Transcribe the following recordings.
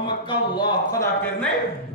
يرحمك الله خدا کرنے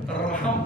رحم.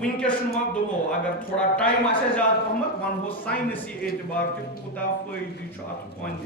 ونکس دمو اگر تھوڑا ٹائم آسے زیادہ پہمت ونہو سائنسی اعتبار تہ کوتا فائدہ چھ ات پوند.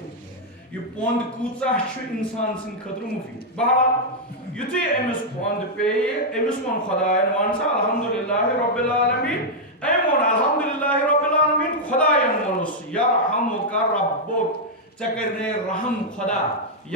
یہ پوند کوتا چھ انسان سن خاطر مفید. بہرحال یتھے امس پوند پے امس ون خدایان وان سا الحمدللہ رب العالمین. ایم ون الحمدللہ رب العالمین خدایان ونس یرحمک ربک ژے رحم خدا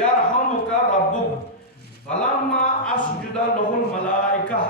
یرحمک ربک. فلما اسجد له الملائکہ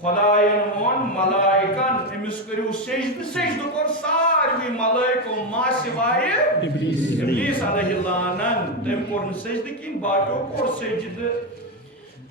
خدایان ون ملائکن امس کرو سجدہ. سجدہ کور ساروی ملائکو ما سوائے ابلیس علیہ اللعنن. تم کور سجدہ کین باقیو کور سجدہ.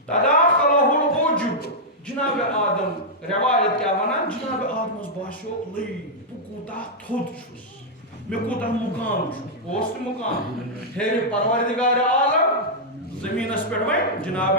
تداخلہ العجب جناب آدم روایت کیا ونان جناب آدمس باسیو لئی بہ کوتا تھوٚد چھُس مے کوتا مقام چھُ. اوس تہ مقام ہیرِ پروردگار عالم زمینس پہ وۄنۍ جناب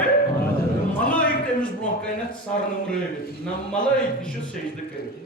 ملائک تمس برونٛہہ کنیتھ سر نمرٲوِتھ نہ ملائک تہ چھِ سجدہ کٔرِتھ.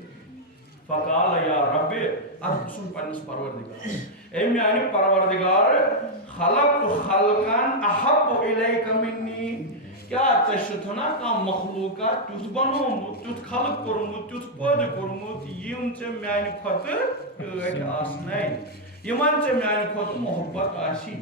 فقال یا رب اتھ سن پننس پروردگار اے میانہِ پروردگار خلق خلقن احب الیک منی. کیا ژےٚ چھُتھ نا کانٛہہ مخلوقہ تیُتھ بنومُت تیُتھ خلق کوٚرمُت تیُتھ پٲدٕ کوٚرمُت یِم ژےٚ میانہِ کھۄتہٕ ٹٲٹھۍ آسنَے یِمن ژےٚ میانہِ کھۄتہٕ محبت آسی.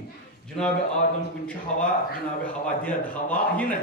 جناب آدم کُن چھُ ہوا جناب ہوا دید ہوا یِنَے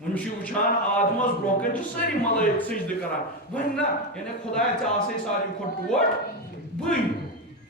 وۄنۍ چھِ وٕچھان آدمس برونٛہہ کَنہِ چھِ سٲری ملٲیک سجدٕ کران. وۄنۍ نہ یعنی خدایا ژےٚ آسے ساروی کھۄتہٕ ٹوٹھ بٕے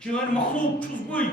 چٲنۍ مخلوق چھُس بٕے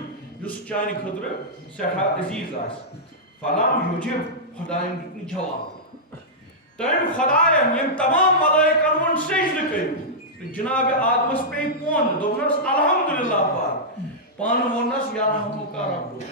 یُس چانہِ خٲطرٕ سٮ۪ٹھاہ عزیز آسہِ. فلم یوجب خدایَن دیُت نہٕ جواب. تٔمۍ خدایَن ییٚمۍ تمام ملٲیکن ووٚن سجدٕ کٔرِو. جناب آدمس پیٚیہِ پوٚنٛد دوٚپنس الحمدللہ پانہٕ ووٚننس یرحمک ربک.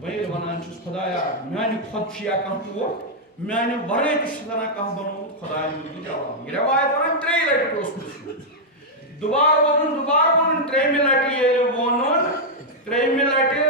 بہٕ ییٚلہِ ونان چھُس خدایا میانہِ کھۄتہٕ چھُ یا کانٛہہ ٹوٹھ میانہِ ورٲے تہِ چھُ زنہ کانٛہہ بنومُت خدایَن دیُت نہٕ جواب. یہ روایت ونان 3 لٹہِ پیوٚس پرٛژھُن دُبارٕ ووٚنُن 3مہِ لٹہِ ییٚلہِ ووٚنُن 3مہِ لٹہِ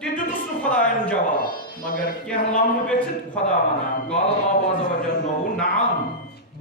تہِ دیُتُس نہٕ خدایَن جواب. مگر کینٛہہ لمحہٕ گٔژھِتھ خدا ونان قال اللہ عز وجل لہُ نعم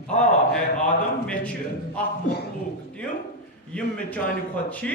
آ اے آدم مےٚ چھِ اکھ مخلوق تِم یِم مےٚ چانہِ کھۄتہٕ چھی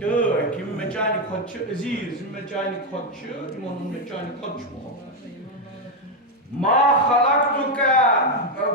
ٹٲٹھۍ یِم مےٚ چانہِ کھۄتہٕ چھِ عزیز یِم مےٚ چانہِ کھۄتہٕ چھِ یِمن ہُنٛد مےٚ چانہِ کھۄتہٕ چھُ محبت. ما خلقتک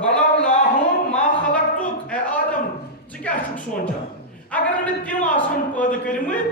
ولولاہم ما خلقتک. اے آدم ژٕ کیٛاہ چھُکھ سونٛچان اگر نہٕ مےٚ تِم آسہن پٲدٕ کٔرمٕتۍ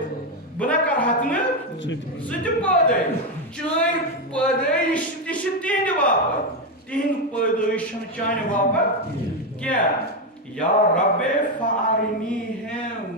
بہٕ نہ کرہکھ نہٕ سُہ تہِ پٲدٕ. چٲنۍ پٲدٲیش تہِ چھِ تِہنٛدِ باپتھ تِہنٛد پٲدٲیش چھنہٕ چانہِ باپتھ کینٛہہ. یا رب فارنیہم.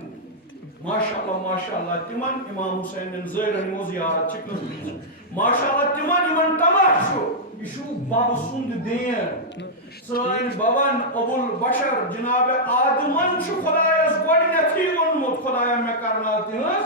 ماشاء اللہ تِمن امام حسینن زٲرن یِمو زیارت چھِ کٔرمٕژ. ماشاء اللہ تِمن یِمن تماہ چھُ یہ چھُ بب سُنٛد دین. سٲنۍ ببن ابوالبشر جناب آدمن چھُ خدایس گۄڈنیتھٕے ووٚنمُت خدایا مےٚ کرناو تِہنٛز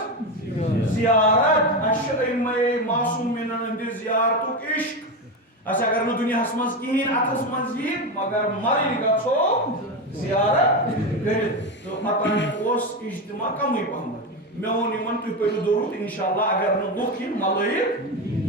زیارت. اَسہِ چھُ أمے معصوٗمیٖنن ہٕنٛدِ زیارتُک عشق. اَسہِ اگر نہٕ دُنیاہس منٛز کِہیٖنۍ اتھس منٛز یی مگر مرٕنۍ گژھو زیارت کٔرِتھ. تہٕ پتہٕ اوس اجتماع کمٕے پہمتھ. مےٚ ووٚن یِمن تُہۍ پٔرِو درود انشاءاللہ اگر نہٕ لُکھ یِن ملٲیک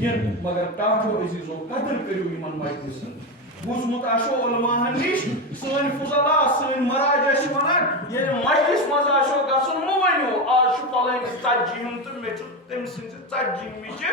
یِن مگر ٹاٹھو عزیزو قدر کٔرِو یِمن مجلسن. بوٗزمُت آسیو علماہن نِش سٲنۍ فضلا سٲنۍ مراج ٲسۍ ونان ییٚلہِ مجلس منٛز آسیو گژھُن مہٕ ؤنِو آز چھُ فلٲنۍ ژتجی ہُنٛد تہٕ مےٚ چھُ تٔمۍ سٕنٛزِ ژتجیٖمِچہِ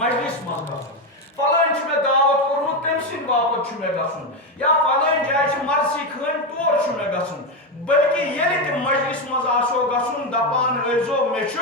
مجلس منٛز گژھُن. فلٲنۍ چھُ مےٚ دعوت کوٚرمُت تٔمۍ سٕنٛدِ باپتھ چھُ مےٚ گژھُن یا فلٲنۍ جایہِ چھِ مرثی خٲنۍ تور چھُ مےٚ گژھُن. بلکہِ ییٚلہِ تہِ مجلس منٛز آسیو گژھُن دپان ٲسۍزیو مےٚ چھُ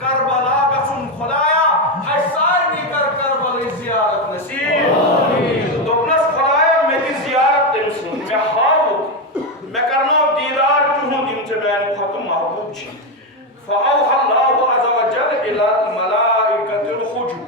کربلا گژھُن. خدایا اَسہِ سارنٕے کر کربلٕچ زیارت نصیٖب. دوٚپنس خدایا مےٚ دِ زیارت تٔمۍ سٕنٛز مےٚ ہاوُکھ مےٚ کرناو دیٖدار تِہُنٛد یِم ژےٚ میانہِ کھۄتہٕ محبوٗب چھِ. فأوحى الله عز وجل إلى الملائكة الحجب.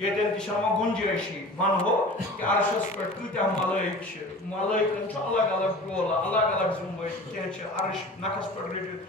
ییٚتٮ۪ن تہِ چھےٚ وۄنۍ گُنجٲیشی ونہو کہِ عرشس پٮ۪ٹھ کۭتیاہ ملٲیک چھِ. ملٲیکن چھُ الگ الگ ٹولہٕ الگ الگ ذِمہٕ وٲرۍ. کینٛہہ چھِ عرش نکھس پٮ۪ٹھ رٔٹِتھ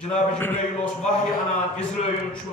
جناب جبرائیل اوس وحی انان. اسرائیل چھُ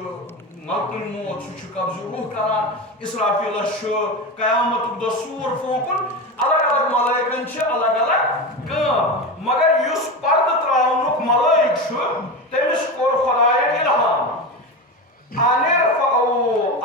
ملکُن موت سُہ چھُ قبضہٕ روح کران. اسرافیلس چھُ قیامتُک دۄہ سوٗر فوٗکُن. الگ الگ ملٲیکن چھِ الگ الگ کٲم. مگر یُس پردٕ تراونُک ملٲیک چھُ تٔمِس کوٚر خدایَن اِلہام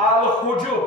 الحجب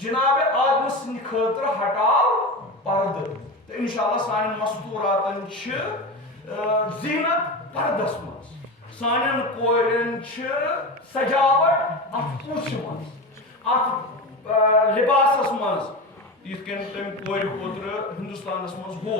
جناب آدمہٕ سٕنٛدِ خٲطرٕ ہٹاو پردٕ. تہٕ انشاءاللہ سانٮ۪ن مستوٗراتن چھِ زیٖنت پردس منٛز. سانٮ۪ن کورٮ۪ن چھِ سجاوٹ اتھ پوشہِ منٛز اتھ لباسس منٛز. یِتھ کٔنۍ تٔمۍ کورِ اوترٕ ہندوستانس منٛز ہوو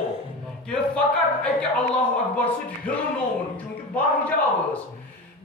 کہِ فقط اَکہِ اللہ اکبر سۭتۍ ہِلنووُن چوٗنٛکہِ باحجاب ٲس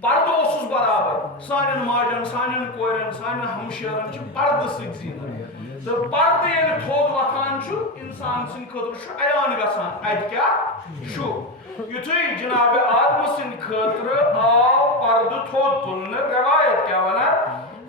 پردٕ اوسُس برابر سانٮ۪ن ماجٮ۪ن سانٮ۪ن کورٮ۪ن سانٮ۪ن ہمشیرن چھِ پردٕ سۭتۍ زیٖنت تہٕ پردٕ ییٚلہِ تھوٚد وۄتھان چھُ اِنسان سٕنٛدِ خٲطرٕ چھُ عیان گژھان اَتہِ کیٛاہ چھُ یُتھُے جناب آدمہٕ سٕنٛدِ خٲطرٕ آو پردٕ تھوٚد تُلنہٕ رٮ۪وایت کیٛاہ وَنان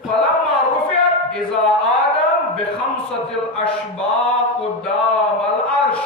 فلما رُفعت اذا آدم بخمسة الاشباء قدام العرش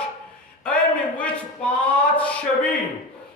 أمۍ وٕچھ 5 شبی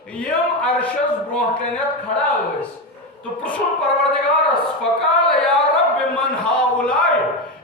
یِم عرشس برونٛہہ کنٮ۪تھ کھڑا ٲسۍ تہٕ پرٛژھُن پروردگارس فقال یا رب من هؤلاء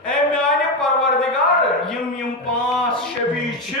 اے میانہِ پروردگار یِم 5 شبی چھِ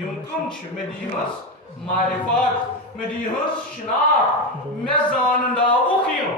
یِم کٕم چھِ مےٚ دِیٖہَس معرفت مےٚ دِیٖہَس شناخت مےٚ زانناوُکھ یِم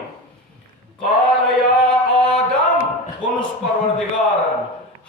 قال یا آدم ووٚنُس پروردگارن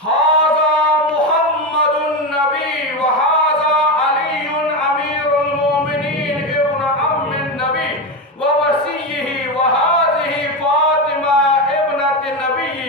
هذا محمد النبی وهذا علی امیر المؤمنین ابن عم النبی ووصیه وهذه فاطمہ ابنة النبی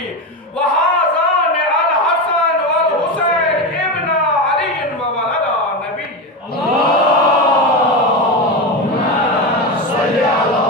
وهذان الحسن والحسین ابن علی وولدا نبی اللهم صل علی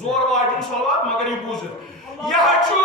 زور واجن صلوات مگر یہ بوزت یہ چھو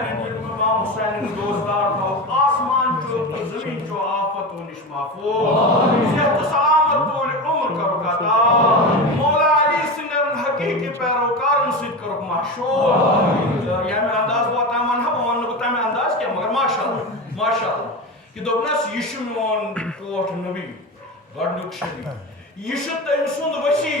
یہ تم سند وسیع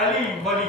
علی ولی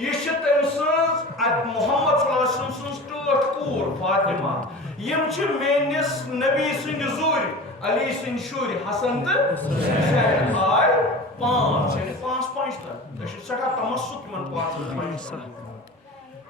یہ تم سز محمد صلی اللہ علیہ وسلم سن ٹھٹ کور فاطمہ یم میانس نبی سند زور علی سند شر حسن تو حسین آئے 5 یعنی 5 پنجتن سٹھا تمسک ان 5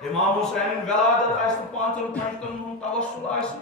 امام حسین ولادت آس 5 پنجتن ہند توسل آس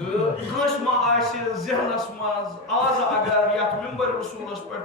کس ما ذہنس مز آز اگر یت ممبر رسولس پہ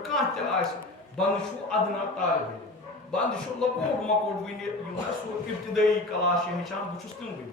بند ادنا طالب بند لکوٹ مکوٹ ون سو ابتدائی کلاس ہچان بہت تم ون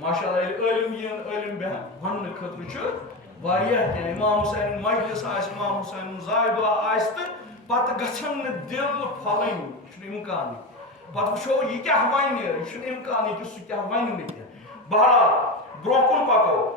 ماشاء اللہ علم ین علم بہن ون خطر امام حسین مجلس امام حسین زائے دعا تو پتہ گھن دل پھلن یہ امکان پتہ وچو یہ کیا ون یہ امکان کہ سہ کیا ون بہرحال برو کن پکو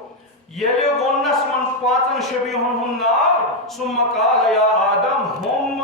یلی ونس من 5 شبیہن ہند ناو ثم قال یا آدم ہم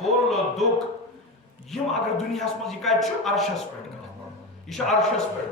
بول دک یم اگر دنیا مز یہ کت عرشس پہ یہ عرشس پہ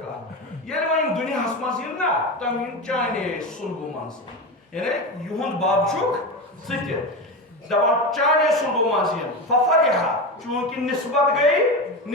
یل ون دنیا مز نا تم چانے سلبو من یعنی یہند باب ثت دپان چانے سلبو من ففرح چونکہ نسبت گئی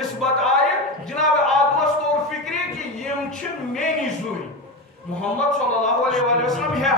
نسبت آئے جناب آدمس طور فکری کہ یم مینی زوری محمد صلی اللہ علیہ وسلم ہے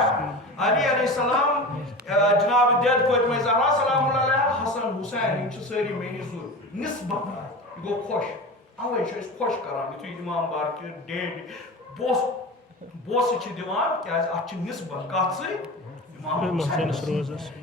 علی علیہ السلام جناب دید فاطمہ زہرا سلام اللہ علیہ حسن حسین یہ ساری مینی زور نسبت گو خوش اوے خوش کران یتھے امام بار کے ڈیڈ بوس دیوان کیاز اتھ نسبت کت سی امام حسین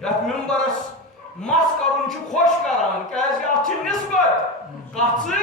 یتھ ممبرس مس کرن خوش کران کیاز اتھ نسبت کت سی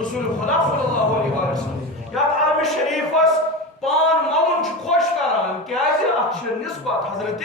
رسول خدا صلی اللہ علیہ وسلم یتھ عالم شریفس پان مولن خوش کران کیاز اتھ نسبت حضرت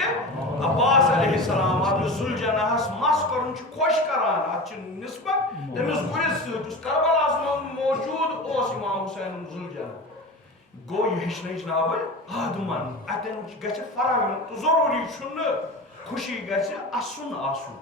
عباس علیہ السلام اتھ ذوالجناحس مس کرن خوش کران اتھ نسبت تمس گرس ست کربلاس من موجود اوس امام حسین ذوالجناح گو یہ ہچن جناب آدمن اتن گژھِ فراہم تو ضروری چھُنہ خوشی گژھِ اسُن آسُن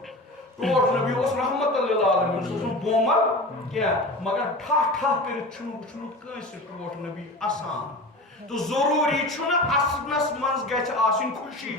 ٹوٹھ نبی اوس رحمت للعالمین سُہ اوس بومر کینٛہہ مگر ٹھاہ ٹھاہ کٔرِتھ چھُنہٕ وٕچھمُت کٲنٛسہِ ٹوٹھ نبی اسان تو ضروری چھُنہ اسنس منٛز گژھِ آسٕنۍ خوشی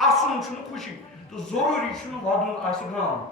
اسُن چھُنہٕ خوشی تو ضروری چھُنہٕ وَدُن آسہِ غم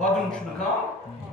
وَدُن چھُنہٕ غم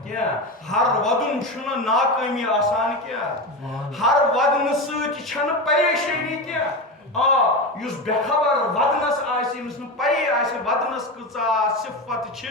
کینٛہہ ہر وَدُن چھُنہٕ ناکٲمی آسان کینٛہہ ہر وَدنہٕ سۭتۍ چھَنہٕ پریشٲنی کینٛہہ یُس بے خبر وَدنَس آسہِ ییٚمِس نہٕ پَیی آسہِ وَدنَس کۭژاہ صِفت چھِ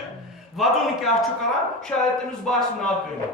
وَدُن کیٛاہ چھُ کران شاید تٔمِس باسہِ ناکٲمی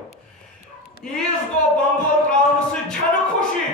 عیٖذ دۄہ بنگول ترٛاونہٕ سۭتۍ چھَنہٕ خوشی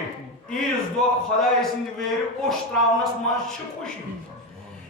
عیٖذ دۄہ خۄداے سٕنٛدِ ویرِ اوٚش ترٛاونَس منٛز چھِ خوشی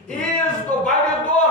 عیٖذ دۄہ بَڑِ دۄہ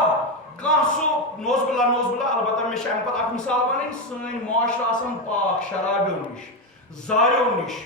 کانٛہہ سُہ نوز بِلا البتہ مےٚ چھِ اَمہِ پَتہٕ اکھ مِثال وَنٕنۍ سٲنۍ معاشرٕ آسان پاک شرابیو نِش زاریو نِش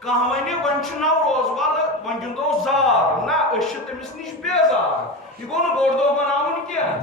کانٛہہ وَنہِ وۄنۍ چھُ نوروز وَلہٕ وۄنۍ گِنٛدو زار نہ أسۍ چھِ تٔمِس نِش بیزار یہِ گوٚو نہٕ بوٚڑ دۄہ بَناوُن کینٛہہ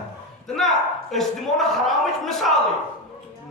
تہٕ نہ أسۍ دِمو نہٕ حرامٕچ مِثالٕے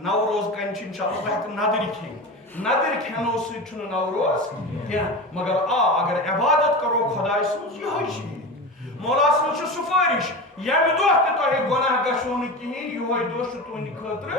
نوروز کَنہِ چھِ اِنشاء اللہ بہٕ ہٮ۪کہٕ نَدٕرۍ کھیٚنۍ نَدٕرۍ کھٮ۪نو سۭتۍ چھُنہٕ نوروز کینٛہہ مگر اگر عبادت کرو خۄداے سٕنٛز یِہوٚے چھِ مولا صٲب چھِ سُفٲرِش ییٚمہِ دۄہ تہِ تۄہہِ گۄناہ گژھو نہٕ کِہیٖنۍ یِہوٚے دۄہ چھُ تُہنٛدِ خٲطرٕ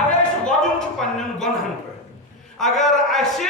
اگر اَسہِ وَدُن چھُ پنٛنٮ۪ن گۄنہَن پٮ۪ٹھ اگر اَسہِ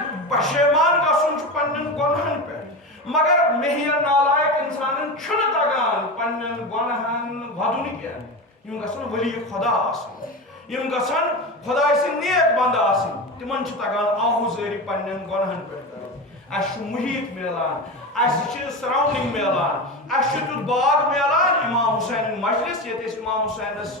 پشیمان گژھُن چھُ پنٛنٮ۪ن گۄنہَن پٮ۪ٹھ مگر مےٚ نالایق اِنسانن چھُنہٕ تگان پنٛنٮ۪ن گۄنہَن وَدُن کینٛہہ یِم گژھن ؤلی خۄدا آسٕنۍ یِم گژھن خۄداے سٕنٛدۍ نیک بنٛدٕ آسٕنۍ تِمن چھِ تگان آہوٗزٲری پنٛنٮ۪ن گۄنہَن پٮ۪ٹھ کرٕنۍ اَسہِ چھُ محیط میلان اَسہِ چھِ سراوڈِنٛگ میلان اَسہِ چھُ تیُتھ باغ میلان اِمام حُسینٕنۍ مجلس ییٚتہِ أسۍ اِمام حُسینس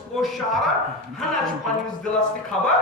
اوٚش شہران ہنا چھُ پنٛنِس دِلس تہِ خبر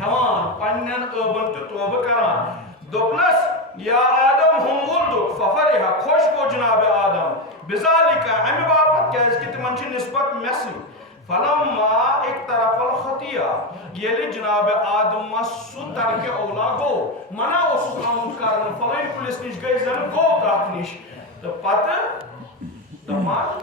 ہٮ۪وان پنٛنٮ۪ن ٲبن تہِ توبہٕ کران دوٚپنس یا آدم ہُم وُلدُک ففرِحا خۄش گوٚو جنابِ آدم بِذالِکا اَمہِ باپتھ کیٛازِ کہِ تِمن چھِ نِسبت مےٚ سۭتۍ فلما اقترف الخطیہ ییٚلہِ جنابِ آدمس سُہ ترکہِ اولا گوٚو منع اوسُس آمُت کرنہٕ فلٲنۍ کُلِس نِش گٔے زن گوٚو تتھ نِش تہٕ پتہٕ دپان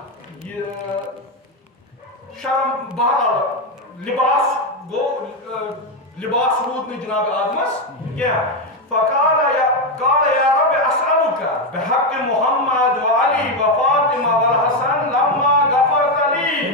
یہِ شرم بہرحال لباس گوٚو لباس روٗد نہٕ جنابِ آدمس کینٛہہ فقال یا رب اسألُکا بحق محمد وعلی وفاطمہ والحسن لما غفرت لی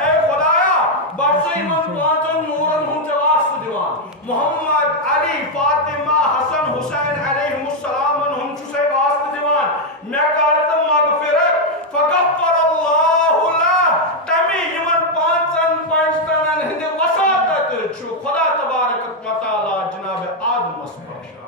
اے خدایا بہٕ چھُسے یِمن پانٛژن نوٗرن ہُنٛد ژےٚ واسطہٕ دِوان محمد علی فاطمہ حسن حُسین علیہم السلامن ہُنٛد چھُسے واسطہٕ دِوان مےٚ کر تہٕ مغفرت فغفر اللہ لہ تمہِ یِمن پانٛژن پنجتنن ہٕنٛدِ وساطت چھُ خدا تبارک و تعالیٰ جنابِ آدمس بخشان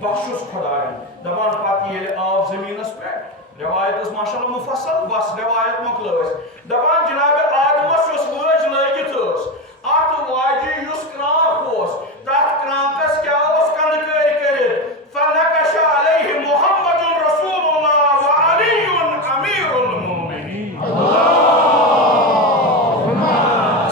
بخشُس خۄداین دپان پتہٕ ییٚلہِ آو زٔمیٖنس پٮ۪ٹھ رٮ۪وایت ٲس ماشاء اللہ مُفصل بس رٮ۪وایت مۄکلٲو أسۍ دپان جنابِ آدمس یۄس وٲج لٲگِتھ ٲس اتھ واجہِ یُس کرٛانٛک اوس تتھ کرٛانٛکس کیٛاہ اوس کنٛدٕ کٲرۍ کٔرِتھ فنقش علیہ محمد رسول اللہ وعلی امیر المؤمنین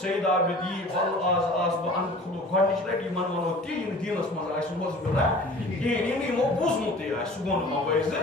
سیدہ بدی آز بہٕ اَنٛدٕ کھُلوٗ گۄڈنِچ لٹہِ یِمن وَنو تی یِم دیٖنس منٛز آسہِ نوز بِلا کِہیٖنۍ یِم یِمو بوٗزمُتٕے آسہِ سُہ گوٚو نہٕ مَوٲزٕ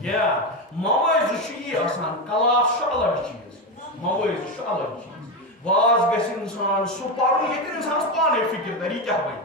کینٛہہ مَوٲزٕ چھُ یی آسان کلاس چھُ الگ چیٖز مَوٲزٕ چھُ الگ چیٖز واز گژھِ اِنسان سُہ پَرُن ییٚتہِ اِنسانس پانے فِکر تَرِ یہِ کیٛاہ بنہِ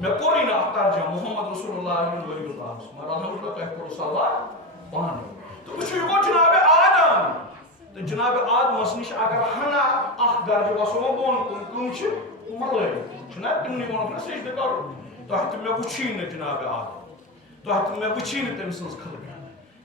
مےٚ کوٚرُے نہٕ اَتھ ترجمہ محمد رسول اللہ ؤلی اللہس مگر الحمدُاللہ تۄہہِ کوٚروٕ سوال پانے تہٕ وٕچھِو یہِ گوٚو جنابِ آدم تہٕ جنابِ آدمس نِش اگر ہنا اکھ درجہٕ وسو بۄن کُن کٕم چھِ ملٲیِم چھُنہ تِمنٕے ووٚنُکھ نہ سجدٕ کرُن تۄہہِ تہٕ مےٚ وٕچھی نہٕ جنابِ آدم تۄہہِ تہٕ مےٚ وٕچھی نہٕ تٔمۍ سٕنٛز خلقت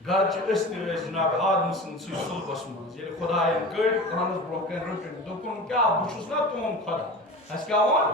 گرچہِ أسۍ تہِ ٲسۍ جنابِ آدمہٕ سٕنٛدسٕے صُلبس منٛز ییٚلہِ خۄداین کٔڑۍ قرآنس برونٛہہ کَنہِ رٔٹِنۍ دوٚپُن کیٛاہ بہٕ چھُس نا تُہُنٛد خۄدا اَسہِ کیٛاہ ووٚن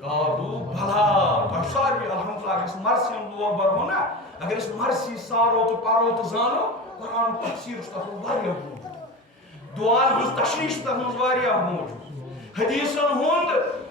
قالوٗ بھلا تۄہہِ ساروٕے الحمدُاللہ اگر أسۍ مرثی ہُنٛد لوگ برہو نا اگر أسۍ مرثی سارو تہٕ پرو تہٕ زانو قرآن تفسیٖر چھُ تتھ منٛز واریاہ موٗجوٗد دُعاہن ہٕنٛز تشریح چھِ تتھ منٛز واریاہ موٗجوٗد حدیٖثن ہُنٛد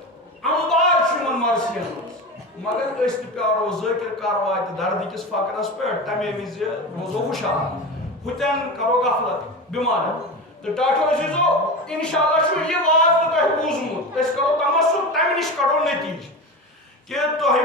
امبار چھُ یِمن مرثین منٛز مگر أسۍ تہِ پیارو ذٲکِر کر واتہِ دردٕکِس فقرس پٮ۪ٹھ تمے وِزِ روزو ہُشار ہُتٮ۪ن کرو غفلت بٮ۪مارن تہٕ ٹاٹھو عزیٖزو انشاء اللہ چھُ یہِ واز تہِ تۄہہِ بوٗزمُت أسۍ کرو تمسُک تمہِ نِش کڑو نٔتیٖجہٕ کہِ تۄہہِ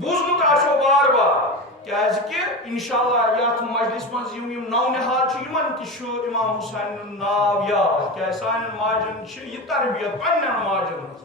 بوٗزمُت آسیو بار بار کیازِ کہ انشاءاللہ یتھ مجلس منٛز یِم نونِحال چھِ یِمن تہِ چھُ امام حسینُن ناو یاد کیازِ سانٮ۪ن ماجن چھِ یہِ تربیت پننٮ۪ن ماجن ہٕنٛز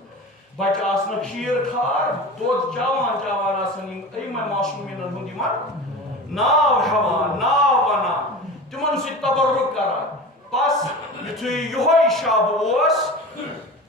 بچہ آسنکھ شیٖر کھار دۄد چاوان چاوان آسان یِمے معصوٗمیٖنن ہُنٛد یِمن ناو ہٮ۪وان ناو ونان تِمن سۭتۍ تبرُک کران بس یُتھُے یِہوے شب اوس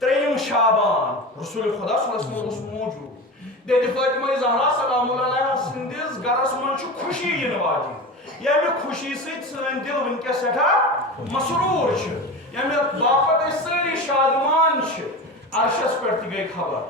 3 شعبان رسول خدا صلی اللہ علیہ وسلم اوس موجوٗد بیٚیہِ فاطمہ زہرا سلام اللہ علیہا سٕنٛدِس گرس منٛز چھُ خوشی یِنہٕ واجیٚنۍ ییٚمہِ خوشی سۭتۍ سٲنۍ دِل وٕنکیٚس سٮ۪ٹھاہ مسروٗر چھِ ییٚمہِ باپتھ أسۍ سٲری شادمان چھِ عرشس پٮ۪ٹھ تہِ گٔے خبر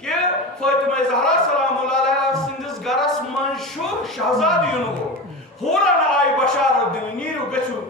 کہ فاطمہ زہرا سلام اللہ علیہا سٕنٛدِس گرس منٛز چھُ شہزادٕ یِنہٕ وول ہوٗرن آیہِ بشارت دِنہٕ نیٖرِو گٔژھِو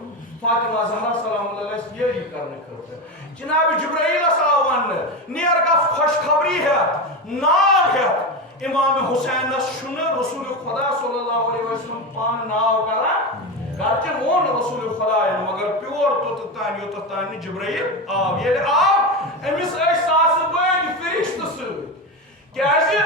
فاطمہ زہرا سلام اللہ علیہس یٲری کرنہٕ خٲطرٕ جناب جبرائیلس آو وننہٕ نیر گژھ خوشخبری ہٮ۪تھ ناو ہٮ۪تھ امام حسینس چھُنہٕ رسول خدا صلی اللہ علیہ وسلم پانہٕ ناو کران گرچہ ووٚن رسول خدایَن مگر پیور توٚتتھ تانۍ یوٚتتھ تانۍ نہٕ جبرائیل آو ییٚلہِ آو أمِس ٲسۍ ساسہٕ بٔدۍ فرشتہٕ سۭتۍ کیازِ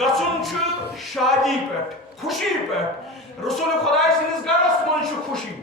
گژھُن چھُ شادی پٮ۪ٹھ خوشی پٮ۪ٹھ رسول خداے سٕنٛدِس گرس منٛز چھُ خوشی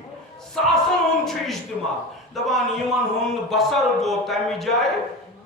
ساسن ہُنٛد چھُ اجتماع دپان یِمن ہُنٛد بسر گوٚو تمہِ جایہِ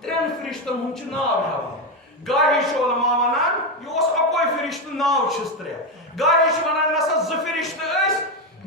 3 فرشتن ہُنٛد چھُ ناو ہٮ۪وان گاہی چھُ علما ونان یہِ اوس اکوے فرشتہٕ ناو چھِس 3 گاہی چھِ ونان نسا 2 فرشتہٕ ٲسۍ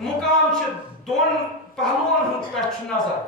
مقام چھِ 2 پہلوَن ہُنٛد پٮ۪ٹھ چھِ نظر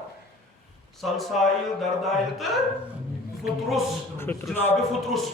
سلسائل دردائل تہٕ فطرس جناب فطرس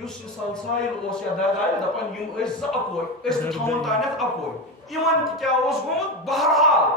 یُس یہِ سلسائل اوس یا دردائل دپان یِم ٲسۍ 2 اکوے أسۍ تہِ تھاوون تانٮ۪تھ اکوے یِمن تہِ کیٛاہ اوس گوٚمُت بہرحال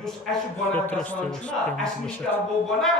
یُس اَسہِ گۄناہ گژھان چھُنہ اَسہِ نِش کیٛاہ گوٚو گۄناہ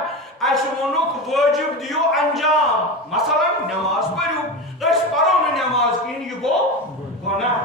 اَسہِ ووٚنُکھ وٲجِب دِیِو انجام مثلاً نٮ۪ماز پٔرِو أسۍ پرو نہٕ نٮ۪ماز کِہیٖنۍ یہِ گوٚو گۄناہ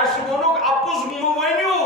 اَسہِ ووٚنُکھ اپُز مہٕ ؤنِو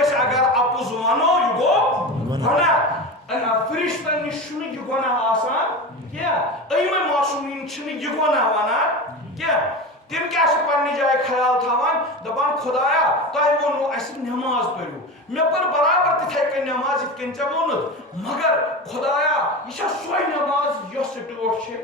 أسۍ اگر اپُز ونو یہِ گوٚو گۄناہ فرشتن نِش چھُنہٕ یہِ گۄناہ آسان کینٛہہ أیمے معصوٗمیٖن چھِنہٕ یہِ گۄناہ ونان کینٛہہ تِم کیٛاہ چھِ پننہِ جایہِ خیال تھاوان دپان خۄدایا تۄہہِ ووٚنوُ اَسہِ نٮ۪ماز پٔرِو مےٚ پٔر برابر تِتھے کٔنۍ نٮ۪ماز یِتھ کٔنۍ ژےٚ ووٚنُتھ مگر خۄدایا یہِ چھا سۄے نٮ۪ماز یۄس ژٕ ٹٲٹھ چھے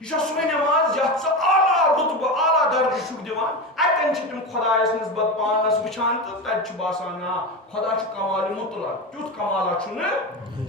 یہِ چھا سۄے نٮ۪ماز یتھ ژٕ اعلیٰ رُتبہٕ اعلیٰ درجہٕ چھُکھ دِوان اتٮ۪ن چھِ تِم خۄدایس نسبت پانس وٕچھان تہٕ تتہِ چھُ باسان نا خۄدا چھُ کمالہِ مطلق تیُتھ کمالا چھُنہٕ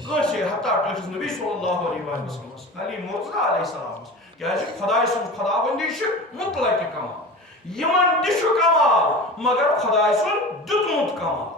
کٲنٛسے حتیٰ ٹٲٹھِس نبی صلی اللہ علیہ وسلمس علی مرتضیٰ علیہ السلامس کیازِ خۄداے سُنٛد خۄداوندی چھِ مطلقہِ کمال یِمن تہِ چھُ کمال مگر خۄداے سُنٛد دیُتمُت کمال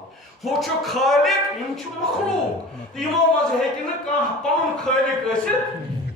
ہُہ چھُ خٲلق یِم چھِ مخلوق تہٕ یِمو منٛز ہیٚکہِ نہٕ کانٛہہ پنُن خٲلق ٲسِتھ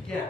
کینٛہہ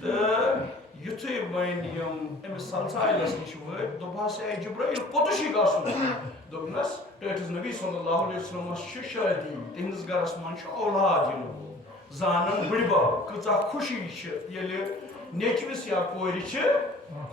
تہٕ یُتھُے وۄنۍ یِم أمِس سلسائلس نِش وٲتۍ دوٚپہس اے جبرائیل کوٚتُے چھُے گژھُن دوٚپنس ٹٲٹھِس نبی صلی اللہ علیہ وسلمس چھِ شٲدی تِہنٛدِس گرس منٛز چھُ اولاد یِنہٕ وول زانن بٕڈِبب کۭژاہ خوشی چھِ ییٚلہِ نیٚچوِس یا کورِ چھِ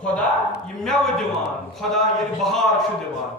خۄدا یہِ مٮ۪وٕ دِوان خۄدا ییٚلہِ بہار چھُ دِوان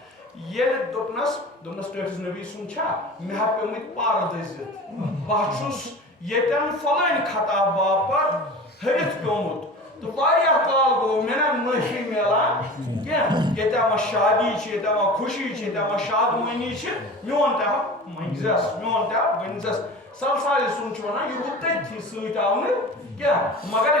ییٚلہِ دوٚپنس ٹٲٹھِس نبی سُنٛد چھا مےٚ ہا پیٚومٕتۍ پر دٔزِتھ بہٕ چھُس ییٚتٮ۪ن فلٲنۍ خطا باپتھ ۂرِتھ پیوٚمُت تہٕ واریاہ کال گوٚو مےٚ نا معٲفی میلان کینٛہہ ییٚتٮ۪ن وۄنۍ شادی چھِ ییٚتٮ۪ن وۄنۍ خوشی چھِ ییٚتٮ۪ن وۄنۍ شادمٲنی چھِ میون تہِ ہا منٛگزٮ۪س میون تہِ ہا ؤنۍزٮ۪س سلسائل سُنٛد چھُ ونان یہِ گوٚو تٔتھی سۭتۍ آو نہٕ کینٛہہ مگر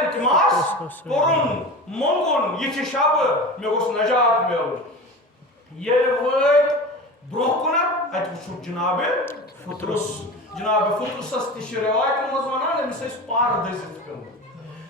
التماس کوٚرُن مونٛگُن یہِ چھِ شبہٕ مےٚ گوٚژھ نجات میلُن ییٚلہِ وٲتۍ برونٛہہ کُنتھ اتہِ وٕچھُکھ جناب فطرسس تہِ چھِ رٮ۪وایتن منٛز ونان أمِس ٲسۍ پر دٔزِتھ گٔمٕتۍ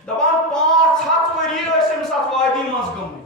دپان 500 ؤری ٲسۍ أمِس اتھ وادی منٛز گٔمٕتۍ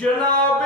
جناب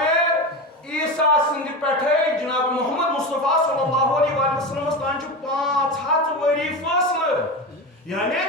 عیٖسیٰ سٕنٛدِ پٮ۪ٹھے جناب محمد مصطفیٰ صلی اللہ علیہ وسلمس تانۍ چھُ 500 ؤری فٲصلہٕ یعنی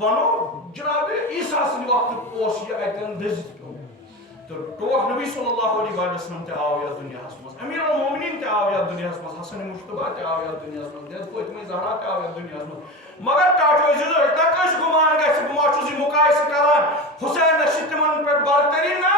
ونو جناب عیٖسیٰ سٕنٛدِ وقتہٕ اوس یہِ اتٮ۪ن دٔزِتھ پیوٚمُت تہٕ ٹوٹھ نبی صلی اللہ علیہ وسلم تہِ آو یتھ دُنیاہس منٛز امیر المومنیٖن تہِ آو یتھ دُنیاہس منٛز حسن مشتبہ تہِ آو یتھ دُنیاہس منٛز فاطمہ زہرا تہِ آو یتھ دُنیاہس منٛز مگر ٹاٹھو ٲسۍ تۄہہِ کٲنٛسہِ گُمان گژھِ بہٕ ما چھُس یہِ مُقایسہٕ کران حُسینس چھِ تِمن پٮ۪ٹھ برتری نہ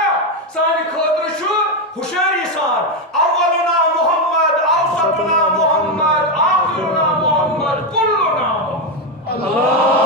سانہِ خٲطرٕ چھُ ہُشٲری سان اولُنا محمد اوسطنا محمد آخرنا محمد کُلُنا محمد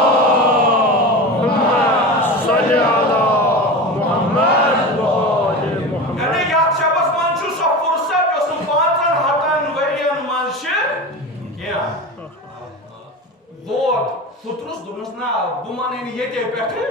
فطرس دوٚپنس نہ بہٕ منہٕ نہٕ ییٚتے پٮ۪ٹھٕ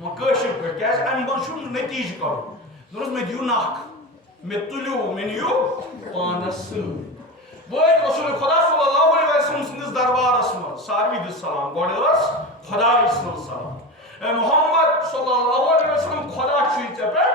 وۄنۍ کٲشِر پٲٹھۍ کیازِ امہِ منٛز چھُ نتیٖجہٕ کڑُن دوٚپنس مےٚ دِیِو نکھ me tuliu meniu panası. Böyle Resulü Khuda sallallahu aleyhi ve sellem sınız darbarası mı? Sarvi de salam. Gordas Khuda ismi salam. Muhammed sallallahu aleyhi ve sellem Khuda çiğ tepek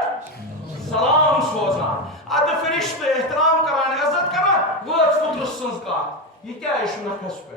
salam sozan. Adı ferişte ihtiram karan, izzet karan. Vıç futrussunuz ka. Yike işin akaspe.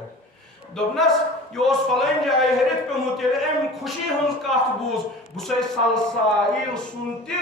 Dobnas yos falanca ay herit pe mutele em khushi hunz kaht buz. Bu say salsa il sunti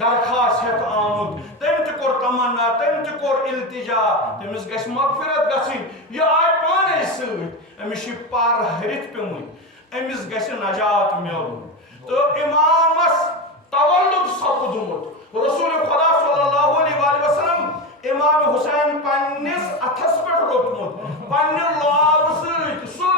darkhas het amud. Tem te kor tamanna, tem te kor iltija. Temiz gas magfirat gasin. Ya ay pane süt. Emişi par herit pe mut. Emiz gasin najat melun. To imamas tavallud sapudumut. Resulü Khuda sallallahu aleyhi ve sellem İmam Hüseyin pannis atas per rokmut. Panni labsı su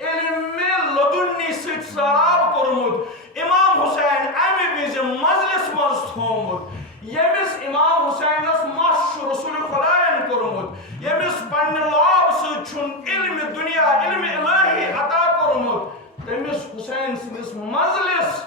elimi ladunni süt sarab kurmut. İmam Hüseyin emi bizim majlis mazthumut. Yemis İmam Hüseyin nas maşşur Resulü Khuda'yan kurmut. Yemis panni labsı çun ilmi dünya ilmi ilahi ata kurmut. Demis Hüseyin sinis majlis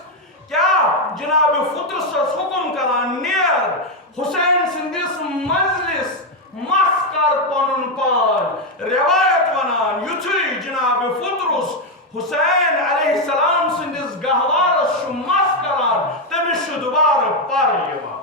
kya Cenab-ı Fıtrısa hukum karan niyar Hüseyin sindis majlis maskar panun par rivayet vanan yutuy Cenab-ı Fıtrus Hüseyin aleyhisselam sindis gahvar şu maskaran demiş şu duvar par yeva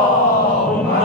Allahümme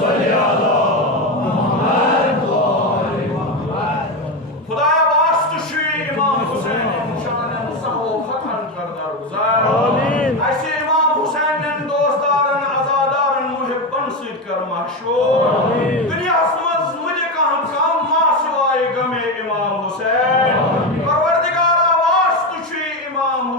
salli ala Muhammed ve ali Muhammed Khudaya bastı şu İmam Hüseyin'in şanı sahov khatan kardar guzar Amin Ayşe İmam Hüseyin'in dostların azadarın muhibban süt kar mahşur Amin Dünyasımız müce kahım kam mahşivay game İmam Hüseyin Parvardigara bastı şu İmam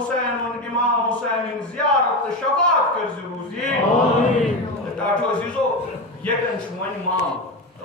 Hüseyin'in ziyaret şefaat kırzi ruzi Amin Dağıtı azizo yeken şuman imam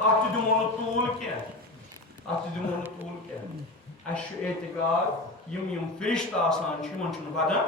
Ahti dumonu tuğul ki Aşı etikad yım firişta asan çiman çunu badam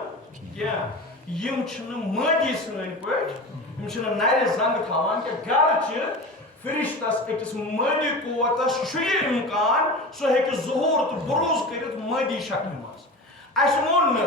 ya yım çunu madi sınırı pek yım çunu nayre zang thavan ki garçı firiştas ekis madi kuvatas şuye imkan so heki zuhur tu buruz kırıt madi şaklimaz Aşmon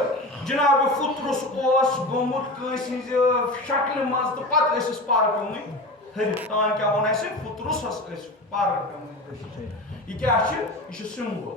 Cenab-ı Fıtrus os gomut kısınız şaklimaz da pat esis parkımı Tan kya hona ise Fıtrus as parkımı Ye kya çı? İşi symbol.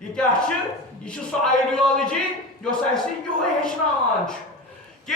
Ye kya çı? İşi su ideoloji yosaysi yuhu heşnamanç. Ki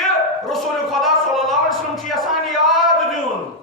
Resulü Khuda sallallahu aleyhi ve sellem çı yasani yad edun.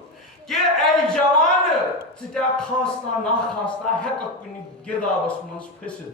Ki ey cavanı sita khasta na khasta hek akuni girdabas mans fesid.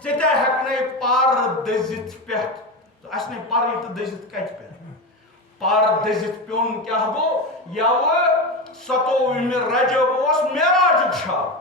Sita hekne par dezit peh. Asne par it dezit kaç peh. Par dezit pion kya bo yağı sato ümir Recep os meracık şah.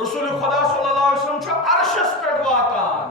Resulü Khuda sallallahu aleyhi ve sellem ço arşas pet vatan.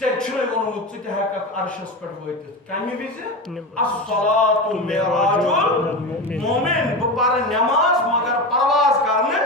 Te çöy onu mutlu te hakikat arşas pet vaytet. Kami vize? As-salatu miracul mu'min. Bu par namaz magar parvaz karne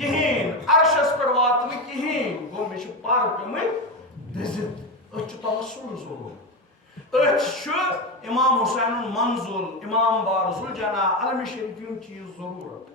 kihin. Arşas pet vatan kihin. Bu meşi par pemi dezit. Öçü tavassul zor. Öç şu İmam Hüseyin'in manzul, İmam Barzul Cana alem-i şerifin ki zururat.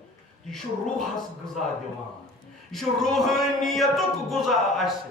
Şu ruhas gıza devam. Şu ruhaniyetuk guza aşı.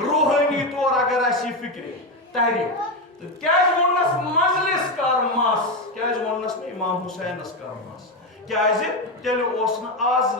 Ruhani tor agar aşı fikri. Tahrik. Kâj monnas majlis karmas. Kâj monnas İmam Hüseyin'as karmas. Kâzi teli osna az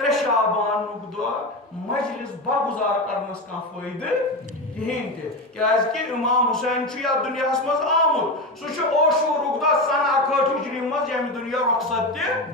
3 Şaban nugda majlis baguzar karmas kan faydı. Kihinte. Kâz ki İmam Hüseyin şu ya dünyas maz amud. Şu o şurugda sana akıt hicrimaz yemi dünya raksatti.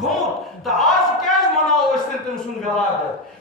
Komut. Ta az kâz mana o istedim sun veladet.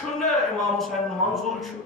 çune İmam Hüseyin'in manzul şu.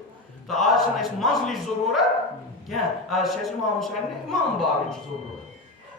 Ta az sana is manzili zarurat. Ya az şey İmam Hüseyin'in imam bariç zarurat.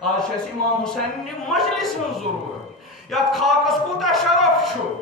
Az şey İmam Hüseyin'in majlisin zarurat. Ya khakas kuta şaraf şu.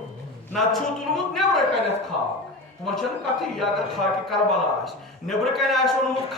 Na çutulumut ne bırakanet khak. Tumaçanın katı ya khaki Karbala as. Ne bırakanet as onumut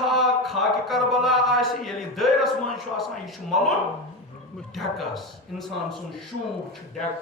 khaki Karbala as yeli dayr asman şu asan şu malun. Dekas insansın şub dek.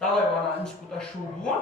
Tavay bana niskuta şubun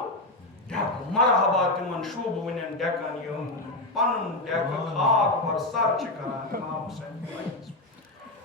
dek. Marhaba timan şubun dekan yum. Panun dek khak var sar çıkaran İmam Hüseyin.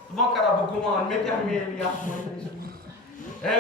Tumakara bu guman metemeli yapmayız.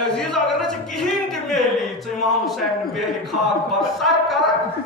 Aziz agar na kihin ti meli to İmam Hüseyin beli khak var sar karak.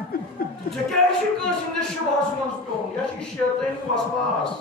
Çeker kısında şu basmaz ton. Ya şeytanın basmaz.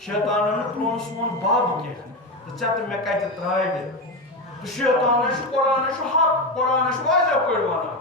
Şeytanın pronsuman bab ki. ژےٚ مےٚ کَتہِ ترٛاوِ تہٕ شیطان چھُ قرآن چھُ حق قرآن چھُ واضح پٲٹھۍ وَنان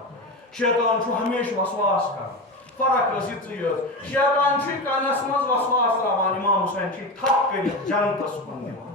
شیطان چھُ ہمیشہِ وسواس کران فرق ٲس یِژٕے یٲژ شیطان چھُے کَنَس منٛز وسواس ترٛاوان اِمام حُسین چھُے تھپھ کٔرِتھ جنتَس کُن نِوان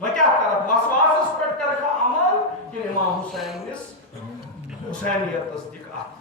وۄنۍ کیٛاہ کَرکھ وسواسَس پٮ۪ٹھ کَرکھا عمل کِنہٕ اِمام حُسینِس حُسینیتَس دِکھ اَتھ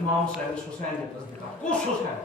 اِمام حُسینِس حُسینیتَس دِکھ اَتھ کُس حُسین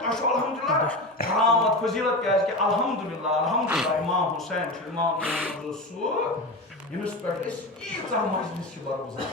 تۄہہِ چھُو الحمدُاللہ کرامت فضیٖلت کیٛازِکہِ الحمدُاللہ اِمام حُسین چھُ اِمام محمد اوس سُہ ییٚمِس پٮ۪ٹھ أسۍ ییٖژاہ مجلس چھِ برگُزار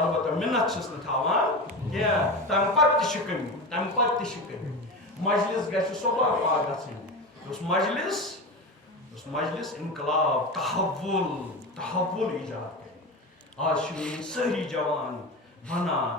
البتہ مِنت چھِس نہٕ تھاوان کینٛہہ تَمہِ پتہٕ تہِ چھِ کٔمی مجلس گژھِ سۄ برپا گژھٕنۍ یُس مجلس انقلاب تحول ایجاد کرِ آز چھِ میٛٲنۍ سٲری جوان وَنان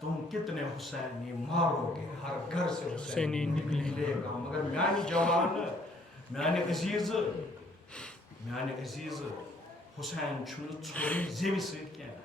تم کتنے حسینی مارو گے ہر گھر سے حسینی نکلے گا مگر میٛانہِ جوان میٛانہِ عزیٖز حُسین چھُنہٕ ژھوٚرُے زیوِ سۭتۍ کینٛہہ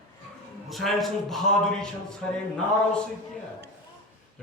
حُسین سٕنٛز بہادُری چھَنہٕ ژھرے نارو سۭتۍ کینٛہہ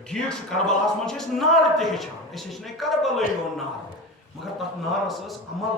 ٹھیٖک چھُ کربلاہَس منٛز چھِ أسۍ نعرٕ تہِ ہیٚچھان أسۍ ہیٚچھنٲے کربلٲے یون نعرٕ مگر تَتھ نعرَس ٲس عمل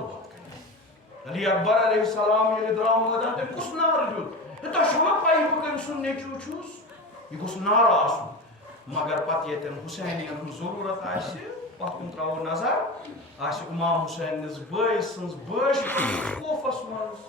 علی اکبر علیہ السلام ییٚلہِ درٛاو مٲدان تٔمۍ کُس نعرٕ دیُت ہے تۄہہِ چھو نا پَیی بہٕ کٔمۍ سُنٛد نیٚچوٗ چھُس یہِ گوٚژھ نعرٕ آسُن مگر پتہٕ ییٚتٮ۪ن حُسینین ہٕنٛز ضروٗرت آسہِ پتھ کُن ترٛاوو نظر آسہِ اِمام حُسینِس بٲے سٕنٛز بٲش خوفس منٛز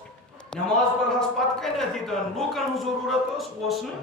نٮ۪ماز پرہس پتہٕ کَتٮ۪تھ ییٖتٮ۪ن لوٗکن ہٕنٛز ضروٗرت اوس نہٕ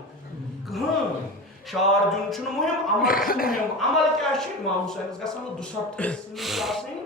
کٕہٕنۍ شعار دیُن چھُنہٕ مُہِم عمل چھُ مُہِم عمل کیٛاہ چھُ اِمام حُسینس گژھن نہٕ دُسَتھ سۭتۍ آسٕنۍ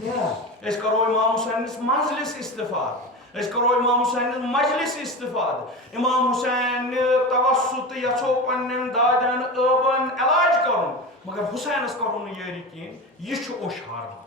کینٛہہ أسۍ کرو اِمام حُسینِس منزلِس استفاد أسۍ کرو اِمام حُسینِس مجلس استفاد اِمام حُسینہِ توسُط یژھو پننٮ۪ن دادٮ۪ن ٲبن علاج کرُن مگر حُسینس کرو نہٕ یٲری کِہیٖنۍ یہِ چھُ اوٚش ہارناوان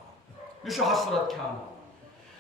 یہِ چھُ حسرت کھیٛاناوان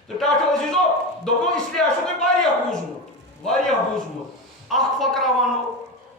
تہٕ ٹاٹھو عزیٖزو دوٚپمو اِسلیے آسیو تۄہہِ واریاہ بوٗزمُت اکھ فقرا وَنو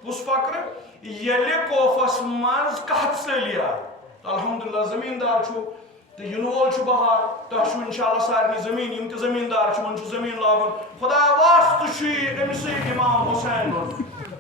کُس فقرٕ ییٚلہِ کوفس منٛز قحط سٲلی آیہِ تہٕ الحمدُاللہ زٔمیٖندار چھُ تہٕ یِنہٕ وول چھُ بہار تۄہہِ چھُو اِنشاء اللہ سارنٕے زٔمیٖن یِم تہِ زٔمیٖندار چھِ یِمن چھُ زٔمیٖن لاگُن خۄدایا واسطہٕ چھُ یہِ أمسٕے اِمام حُسینُن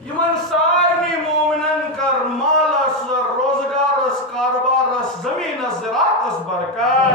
یِمن سارنٕے مومنن کر مالس روزگارس کاربارس زٔمیٖنس زِراعتس برکت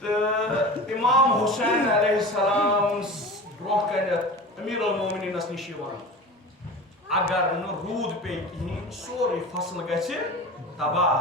تہٕ اِمام حُسین علیہ السلام برونٛہہ کَنٮ۪تھ أمیٖر المومنیٖنس نِش یِوان اگر نہٕ روٗد پیٚیہِ کِہیٖنۍ سورُے فصل گژھِ تباہ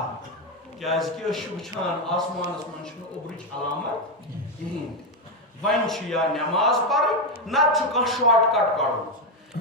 کیٛازِکہِ أسۍ چھِ وٕچھان آسمانس منٛز چھُنہٕ اوٚبرٕچ علامت کِہیٖنۍ وۄنۍ چھِ یا نٮ۪ماز پرٕنۍ نتہٕ چھُ کانٛہہ شاٹ کٹ کڑُن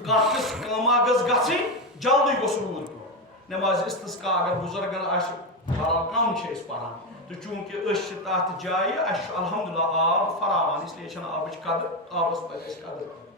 کانٛہہ تِژھ کٲما گٔژھ گژھٕنۍ جلدی گوٚژھ روٗد پیوٚن نٮ۪مازِ استسقا اگر بُزرگن آسہِ بہرحال کم چھِ أسۍ پران تہٕ چوٗنٛکہِ أسۍ چھِ تتھ جایہِ اَسہِ چھُ الحمدُاللہ آب فراوان اسلیے چھنہٕ آبٕچ قدٕر آبس پزِ اَسہِ قدٕر کرٕنۍ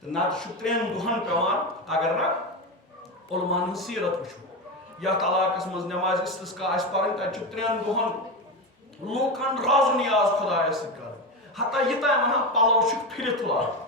تہٕ نتہٕ چھُ 3 دۄہن پیوان اگر نہٕ عُلماہن ہٕنٛز سیٖرت وٕچھو یتھ علاقس منٛز نٮ۪مازِ استسقا آسہِ پرٕنۍ تتہِ چھُ 3 دۄہن لوٗکن رازٕ نیاز خۄدایس سۭتۍ کرٕنۍ حتیٰ یوٚتام ونان پلو چھُکھ پھِرِتھ لاگُن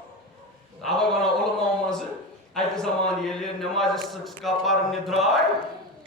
اوے ونان عُلماہو منٛزٕ اکہِ زمانہٕ ییٚلہِ نٮ۪مازِ استسقا پرنہِ درٛاے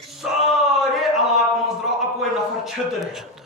سارے علاقہٕ منٛز درٛاو اکوے نفر چھٔتٕر ہٮ۪تھ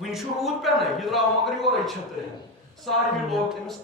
وٕنہِ چھُ روٗد پٮ۪نَے یہِ درٛاو مگر یورے چھٔتٕر ہٮ۪تھ ساروٕے لوگ تٔمِس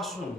اَسُن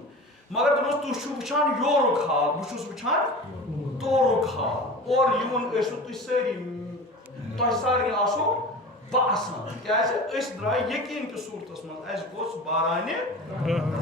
مگر دوٚپنَس تُہۍ چھِو وٕچھان یورُک حال بہٕ چھُس وٕچھان تورُک حال اورٕ یِوُن ٲسِو تُہۍ سٲری تۄہہِ سارنٕے آسو بہٕ اَسان کیٛازِ أسۍ درٛاے یقیٖن کہِ صوٗرتس منٛز اَسہِ گوٚژھ بارانہِ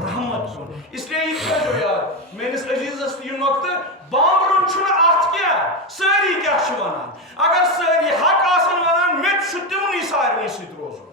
رحمت پیوٚن اسلیے یہِ تہِ تھٲیزیو یاد میٲنِس عزیٖزس تہِ یہِ نۄقطہٕ بامبرُن چھُنہٕ اتھ کینٛہہ سٲری کیٛاہ چھِ ونان اگر سٲری حق آسن ونان مےٚ تہِ چھُ تِمنٕے سارنٕے سۭتۍ روزُن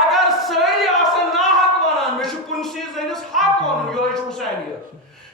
اگر سٲری آسن ناحق ونان مےٚ چھُ کُنسٕے زٔنِس حق وَنُن یِہوٚے چھُ حُسینیت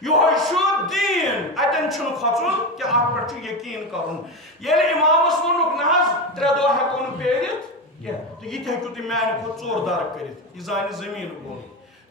یِہوٚے چھُ دیٖن اَتٮ۪ن چھُنہٕ کھۄژُن کہِ اَتھ پٮ۪ٹھ چھُ یقیٖن کرُن ییٚلہِ اِمامس ووٚنُکھ نہ حظ 3 دۄہ ہٮ۪کو نہٕ پیٲرِتھ کینٛہہ تہٕ یہِ تہِ ہیٚکِو تُہۍ میانہِ کھۄتہٕ 4 درٕ کٔرِتھ یہِ زانہِ زٔمیٖن وول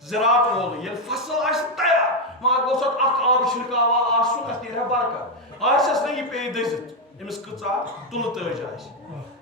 زِراعت وول ییٚلہِ فصل آسہِ تیار مگر گوٚژھ اَتھ اکھ آبہٕ چھِرکاوا آسُن اَتھ نیرِ ہا برکت آسٮ۪س نہٕ یہِ پیٚیہِ دٔزِتھ أمِس کۭژاہ تُلہٕ تٲج آسہِ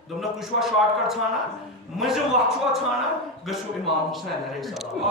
دوٚپنکھ تُہۍ چھُوا شاٹ کٹ ژھانڈان مٔنٛزِم وَتھ چھُوا ژھانڈان گٔژھِو اِمام حُسین علیہ السلام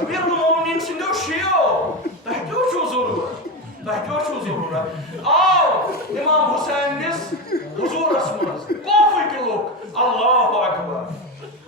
امیٖر المومنیٖن سٕنٛدیو شِیو تۄہہِ کیٛاہ چھُو ضروٗرت آو اِمام حُسینِس حضوٗرس منٛز کوفٕکۍ لُکھ اللہ اکبر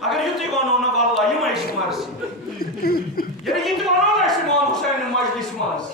اگر یُتُے وَنو نہ واللہ یِمے چھِ مرثی ییٚلہِ یہِ تہِ وَنو نہ أسۍ اِمام حُسینہِ مجلِس منٛز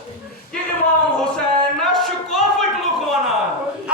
کہِ اِمام حُسینس چھِ کوفٕکۍ لُکھ وَنان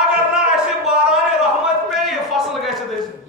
اگر نہٕ اَسہِ بارانہِ رحمت پیٚیہِ فصل گژھِ دٔزِتھ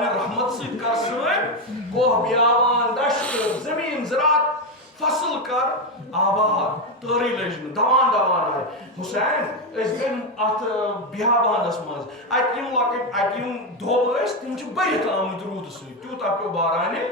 پانہ رحمت ست کر سن کوہ بیابان دشت زمین زراعت فصل کر آباد تاری لجن دوان دوان آئے حسین اس گن ات بیابانس مز ات یم لکٹ ات یم دھوب اس تم چھ برت آمت رود سی تیوتا پیو بارانہ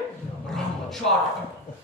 رحمت شارٹ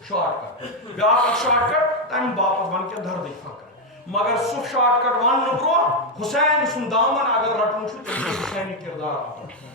کٹ بیاکھ شارٹ کٹ تم باپت ون کیا درد فکر مگر سہ شارٹ کٹ ون برو حسین سن دامن اگر رٹن تم حسین کردار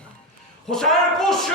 حسین کس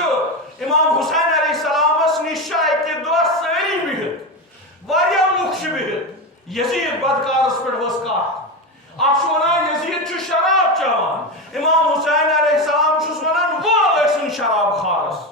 امام حسین علیہ السلام نش اکہ دہ ساری بہت واریاہ لوک بہت یزید بدکارس پہ ورس کت اخ ونان یزید شراب چوان امام حسین علیہ السلام ونان وال ٲسِن شراب خارس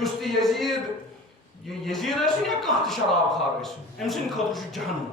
یس تہ یزید ٲسِن یا کانٛہہ تہِ شراب خار ٲسِن أمۍ سٕنٛدِ خٲطرٕ چھُ جہنم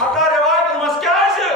حقا روایتن منٛز کیازِ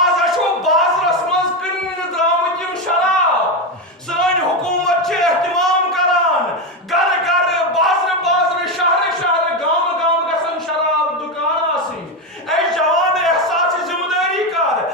آز چھُ بازرس منٛز کٕننہٕ درٛامٕتۍ یِم شراب سٲنۍ حکوٗمت چھِ احتمام کران گرٕ گرٕ بازرٕ بازرٕ شہرٕ شہرٕ گامہٕ گامہٕ گژھن شراب دُکان آسٕنۍ اے جوان احساس ذمہٕ دٲری کر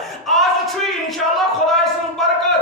آز چھُ انشاءاللہ خۄداے سٕنٛز برکت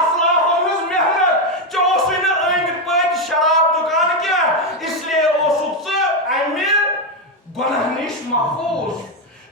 اسلافن ہٕنٛز محنت ژےٚ اوسُے نہٕ أنٛدۍ پٔکۍ شراب دُکان کینٛہہ اسلیے اوسُکھ ژٕ امہِ گۄناہ نِش محفوظ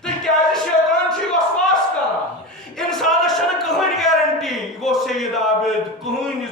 تکیازِ شیطان چھ وسواس کران انسانس چھنہٕ کٕہٕنۍ گارنٹی یہ گوٚو سید عابد کٕہٕنۍ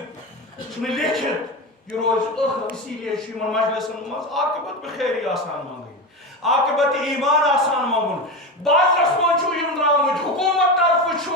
چھُنہٕ لیکھِتھ یہ روزِ ٲخر اسی لیے چھُ یِمن مجلسن منٛز عاقبت بخیری آسان منگٕنۍ عاقبت ایمان آسان منگُن بازرس منٛز چھُ یِم درٛامٕتۍ حکوٗمت طرفہٕ چھُ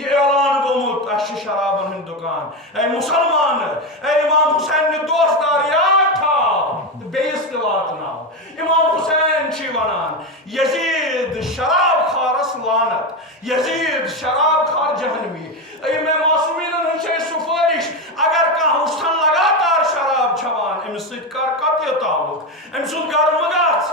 یہ اعلان گوٚمُت اسہِ چھِ شرابن ہٕنٛدۍ دُکان اے مُسلمان اے امام حسین دوستدار یاد تھاو تہٕ بیٚیِس تہِ واتناو امام حسین چھ ونان یزید شراب خارس لعنت یزید شراب خار جہنمی میں معصومین ہن چھ سفارش اگر کانٛہہ وٕچھن لگاتار شراب چٮ۪وان أمِس سۭتۍ کر قطعی تعلق أمۍ سُنٛد گرٕ مہ گژھ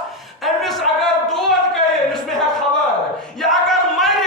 أمِس اگر دود کرِ أمِس مہ ہیٚکھ خبر یا اگر مرِ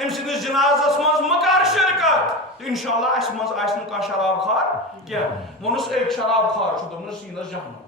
أمۍ سٕنٛدِس جنازس منٛز مہ کر شرکت تہٕ انشاءاللہ اسہِ منٛز آسہِ نہٕ کانٛہہ شراب خار کینٛہہ ووٚنُس أکۍ شراب خار چھُ دوٚپنس سیٖنس جہنم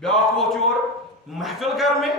بیٛاکھ ووت یور محفل کرنہِ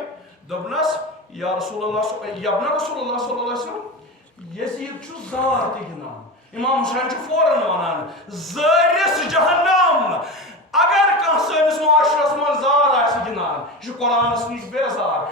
دوٚپنس یا رسول اللہ یبنہ رسول اللہ صلی اللہ علیہ وسلم یزید چھُ زار تہِ گِنٛدان امام حسین چھُ فوراً ونان زٲرِس جہنم اگر کانٛہہ سٲنِس معاشرس منٛز زار آسہِ گِنٛدان یہِ چھُ قرآنس نِش بیزار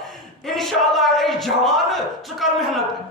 انشاءاللہ اے جوان ژٕ کر محنت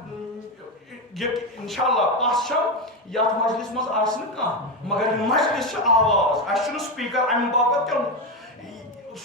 انشاءاللہ پس چھم یتھ مجلس منٛز آسہِ نہٕ کانٛہہ مگر یہِ مجلس چھِ آواز اسہِ چھُنہٕ سپیٖکر امہِ باپتھ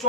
سۄ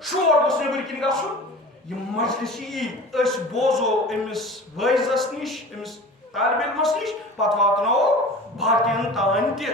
شور گوٚژھ نیٚبٕرۍ کِنۍ گژھُن یہِ مجلس یی أسۍ بوزو أمِس وٲعظس نِش أمِس طالب علمس نِش پتہٕ واتناوو باقین تام تہِ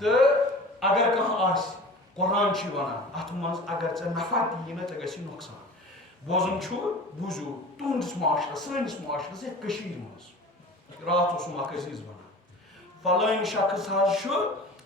تہٕ اگر کانٛہہ آسہِ قرآن چھُ ونان اتھ منٛز اگر ژےٚ نفع تہِ یی نہ ژےٚ گژھی نۄقصان بوزُن چھُ بوٗزِو تُہنٛدِس معاشرس سٲنِس معاشرس یتھ کٔشیٖرِ منٛز راتھ اوسُم اکھ عزیٖز ونان فلٲنۍ شخص حظ چھُ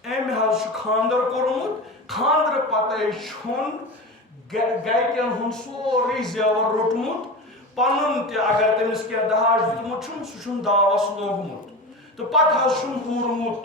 أمۍ حظ چھُ خانٛدر کوٚرمُت خانٛدرٕ پتے چھُن گرِکٮ۪ن ہُنٛد سورُے زیور روٚٹمُت پنُن تہِ اگر تٔمِس کینٛہہ دہاج دیُتمُت چھُن سُہ چھُن داوس لوگمُت تہٕ پتہٕ حظ چھُن ہوٗرمُت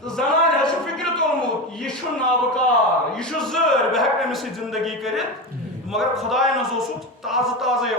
تہٕ زنانہِ حظ چھُ فِکرِ تُلمُت یہِ چھُ نابکار یہِ چھُ زٲرۍ بہٕ ہٮ۪کہٕ أمِس سۭتۍ زندگی کٔرِتھ مگر خۄداین حظ اوسُکھ تازٕ تازے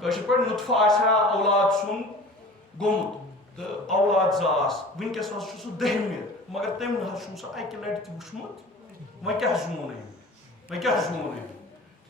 کٲشِر پٲٹھۍ نُطفہٕ آسہِ ہا اولاد سُنٛد گوٚمُت تہٕ اولاد زاس وٕنکیٚس حظ چھُ سُہ دٔہمہِ مگر تٔمۍ نہ حظ چھُنہٕ سُہ اکہِ لٹہِ تہِ وٕچھمُت وۄنۍ کیٛاہ زوٗن أمۍ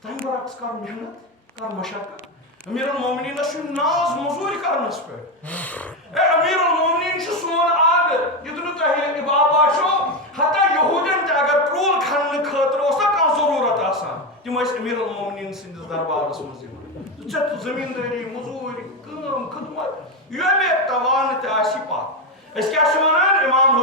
تمہِ برعکس کر محنت کر مشقت امیر المومنینس چھُ ناز موٚزوٗرۍ کرنس پٮ۪ٹھ اے امیر المومنین چھُ سون عادت یُتھ نہٕ تۄہہِ باب باسیو حتیٰ یہوٗدین تہِ اگر کرٛوٗل کھننہٕ خٲطرٕ اوس نہ کانٛہہ ضروٗرت آسان تِم ٲسۍ امیر المومنین سٕنٛدِس دربارس منٛز یِوان ژےٚ زٔمیٖندٲری موٚزوٗرۍ کٲم خدمت ییٚمہِ توانہٕ تہِ آسہِ پتھ أسۍ کیٛاہ چھِ ونان امام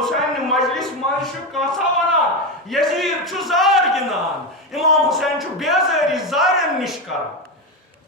حسین مجلس منٛز چھُ کانٛژھا ونان یزید چھُ زار گِنٛدان امام حسین چھُ بیزٲری زارٮ۪ن نِش کران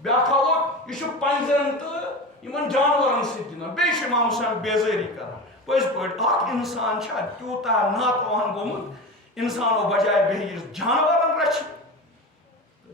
بیٛاکھ تھاوو یہِ چھُ پنٛزٮ۪ن تہٕ یِمن جانورن سۭتۍ گِنٛدان بیٚیہِ چھُ امام حسین بیزٲری کران پٔزۍ پٲٹھۍ اکھ انسان چھا تیوٗتاہ ناتوان گوٚمُت انسانو بجاے بیٚیہِ جانورن رچھِ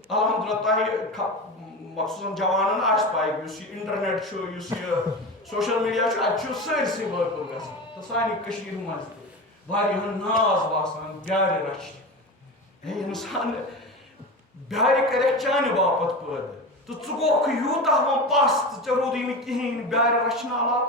الحمدللہ تۄہہِ مخصوٗصن جوانن آسہِ پاے یُس یہِ انٹرنیٹ چھُ یُس یہِ سوشل میڈیا چھُ اتہِ چھُ سٲرسٕے وٲقف گژھان تہٕ سانہِ کٔشیٖرِ منٛز تہِ واریاہن ناز باسان بیارِ رچھِ ہے انسان بیارِ کرٮ۪کھ چانہِ باپتھ پٲدٕ تہٕ ژٕ گوٚکھ یوٗتاہ وۄنۍ پس تہٕ ژےٚ روٗدُے نہٕ کِہیٖنۍ بیارِ رچھنہٕ علاوٕ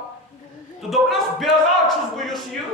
تہٕ دوٚپنس بیزار چھُس بہٕ یُس یہِ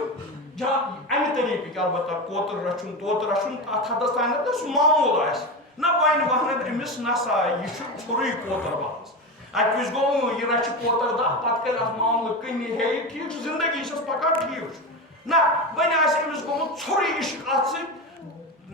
امہ طریقہ البتہ کوتر رچھن توت رچھن ات حدس تانیت سہ معمول آس نہ ون ون امس نسا یہ ژھوری کوتر باس اکہ وز گو یہ رچھ کوتر دہ پتہ کر ات معاملہ کنی ہے ٹھیک زندگی چھس پکان ٹھیک نہ ون آس امس گومت ژھوری عشق ات ست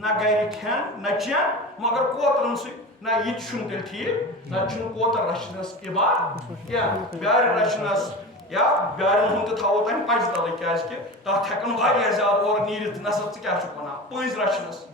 نہ گر کھین نہ چین مگر کوترن ست نہ یہ چھن تیل ٹھیک نہ چھن کوتر رچھنس عبادت کیا بیار رچھنس یا بیارن ہند تھو تم پچ تل کی تک ہکن واریاہ زیادہ اور نیرت نسا ژٕ ونان پٔنٛزۍ رچھنس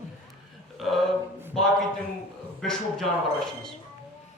باقی تم بےشوب جانور رچھنس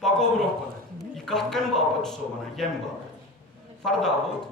پکو برو کن یہ کت کم باپت سو ونان یم باپت فردا ووت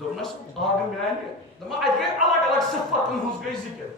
دوپنس آگ میانہ دپان ات گئی الگ الگ صفتن ہنز گئی ذکر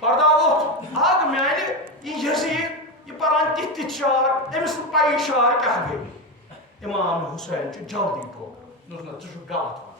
فردا ووت آگ میانہ یہ یزید یہ پران تِتھ تِتھ شعر امس پی شعر کیا گئی امام حسین جلدی ٹوک ژٕ چھُکھ غلط ونان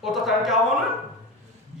اوٚتتھ کیا وون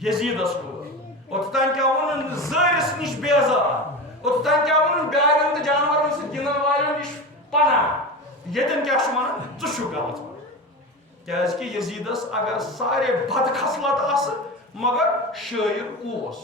یزیدس ووت اوٚتتھ کیا وون زٲرِس نش بیزار اوٚتتھ کیا وون بیارن تہٕ جانورن سۭتۍ گِنٛدن والٮ۪ن نش پناہ ییٚتٮ۪ن کیا چھُ ونان ژٕ چھُکھ غلط ونان کیازِ کہ یزیدس اگر سارے بد خصلت آس مگر شٲعر اوس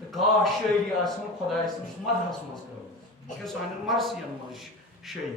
تہٕ کاش شٲعری آسن خۄداے سٕنٛدِس مدحس منٛز کٔرمٕژ یہِ سانٮ۪ن مرثین منٛز شٲعر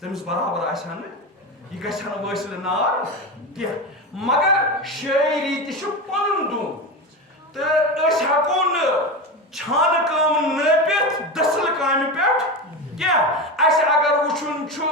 تٔمِس برابر آسہِ ہا نہٕ یہ گژھِ ہا نہٕ وٲصلہِ نار کینٛہہ مگر شٲعری تہِ چھُ پنُن دُن تہٕ أسۍ ہٮ۪کو نہٕ چھانہٕ کٲم نٲپِتھ دٔسِل کامہِ پٮ۪ٹھ کینٛہہ اَسہِ اگر وٕچھُن چھُ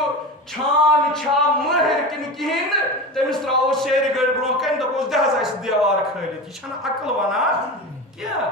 چھان چھا مٲہِر کِنہٕ کِہیٖنۍ نہٕ تٔمِس ترٛاوو سیرِ گٲڑۍ برونٛہہ کَنہِ دَپوس دِ حظ اَسہِ دیوار کھٲلِتھ یہِ چھَنہٕ عقل وَنان کینٛہہ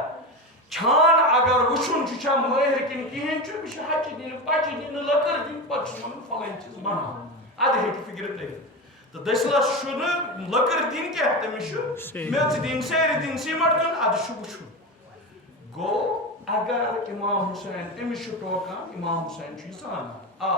چھان اگر وٕچھُن چھُ مٲہِر کِنہٕ کِہیٖنۍ چھُ یہِ چھُ ہَچہِ دِنہِ پَچہِ دِنہِ لٔکٕر دِنہِ پَتہٕ چھُ وَنُن فلٲنۍ چیٖز بَناو ادٕ ہیٚکہِ فِکرِ تٔرِتھ تہٕ دٔسِلس چھُنہٕ لٔکٕر دِنۍ کینٛہہ تٔمِس چھُ میٚژ دِنۍ سیرِ دِنۍ سیٖمَٹ دیُن اَدٕ چھُ وٕچھُن گوٚو اگر امام حسین تٔمِس چھُ ٹوکان امام حسین چھُ یہِ زانان آ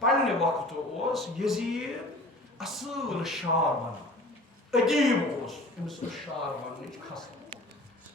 پننہِ وقتہٕ اوس یزیٖد اصٕل شعر ونان ادیٖب اوس أمِس ٲس شعر وننٕچ خصلت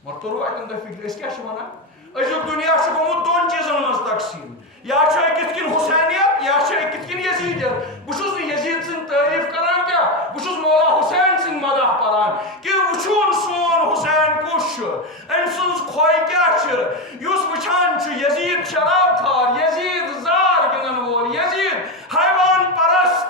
مگر توٚروا اَتٮ۪ن تۄہہِ فِکرِ أسۍ کیٛاہ چھِ ونان أزیُک دُنیا چھُ گوٚمُت دۄن چیٖزن منٛز تقسیٖم یا چھُ أکِس کِنۍ حُسینیت یا چھُ أکِس کِنۍ یزیٖدیت بہٕ چھُس نہٕ یزیٖد سٕنٛز تعریٖف کران کیٛاہ بہٕ چھُس مولا حُسین سٕنٛدۍ مدح پران کہِ وٕچھوُن سون حُسین کُس چھُ أمۍ سٕنٛز خوے کیٛاہ چھِ یُس وٕچھان چھُ یزیٖد شراب کھار یزیٖد زار گِنٛدن وول یزیٖد حیوان پرست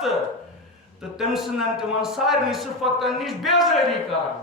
تہٕ تٔمۍ سٕنٛدٮ۪ن تِمن سارنٕے صفتن نِش بیزٲری کران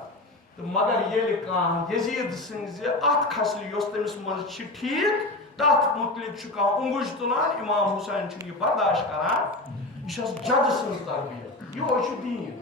تہٕ مگر ییٚلہِ کانٛہہ یزیٖد سٕنٛزِ اتھ کھسلہِ یۄس تٔمِس منٛز چھِ ٹھیٖک تتھ متعلق چھُ کانٛہہ اوٚنٛگُج تُلان امام حسین چھُنہٕ یہِ برداشت کران یہِ چھس ججہِ سٕنٛز تربیت یِہوے چھُ دیٖن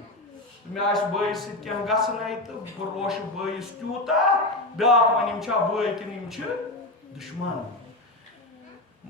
مےٚ آسہِ بٲیِس سۭتۍ کینٛہہ گژھنَے تہٕ بہٕ روشہٕ بٲیِس تیوٗتاہ بیٛاکھ وَنہِ یِم چھا بٲے کِنہٕ یِم چھِ دُشمن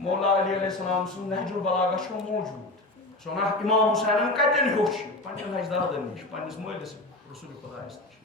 مولا علی علیہ السلام سُنٛد نہج البلاغہ چھُ موٗجوٗد سُہ وَنان امام حسینن کتٮ۪ن ہیوٚچھ یہِ پننٮ۪ن حجدادن نِش پننِس مٲلِس رسول خۄدایس نِش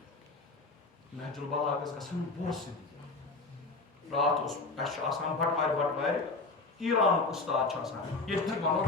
نہج البلاغس گژھان بوسہٕ دِنۍ راتھ اوس اَسہِ چھُ آسان بٹوارِ ایٖرانُک اُستاد چھُ آسان ییٚتھی وَنو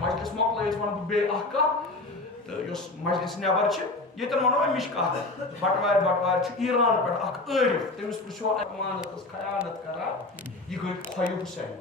مجلس مۄکلٲیِتھ وَنہٕ بہٕ بیٚیہِ اکھ کتھ تہٕ یۄس مجلس نٮ۪بر چھِ ییٚتٮ۪ن وَنو اَمِچ کتھ بٹوارِ چھُ ایٖران پٮ۪ٹھ اکھ عٲرِف تٔمِس وٕچھو امانتس خیانت کران یہِ گٔے خۄیہِ حُسین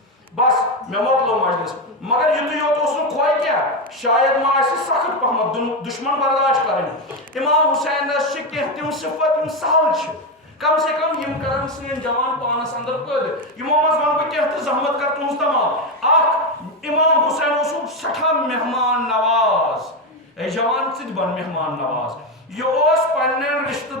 بس مےٚ مۄکلو مجلس مگر یُتُے یوت اوس نہٕ خۄے کینٛہہ شاید ما آسہِ سخت پہمتھ دُشمن برداشت کرٕنۍ امام حُسینس چھِ کینٛہہ تِم صفت یِم سہل چھِ کم سے کم یم کرن سٲنۍ جوان پانس اندر پٲدٕ یِمو منٛز ونہٕ بہٕ کینٛہہ تہٕ زحمت کر تُہنٛز تمام اکھ امام حُسین اوسُکھ سٮ۪ٹھاہ مہمان نواز اے جوان ژٕ تہِ بن مہمان نواز یہِ اوس پننٮ۪ن رشتہٕ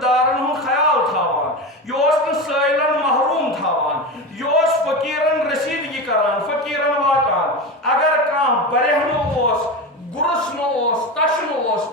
دارن ہُنٛد خیال تھاوان یہِ اوس نہٕ سٲیلن محروم تھاوان یہِ اوس فقیٖرن رسیٖدگی کران فقیٖرن واتان اگر کانٛہہ برہنہٕ اوس گُرسنہٕ اوس تشنہٕ اوس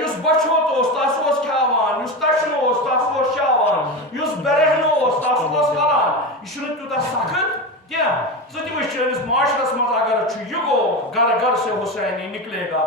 یُس بچھوت اوس تس اوس کھیاوان یُس تشنہٕ اوس تس اوس چاوان یُس برہنہٕ اوس تس اوس ولان یہِ چھُنہٕ تیوٗتاہ سخت کینٛہہ ژٕ تہِ وٕچھ چٲنِس معاشرس منٛز اگر چھُ یہِ گوٚو گر گر سے حُسینی نکلے گا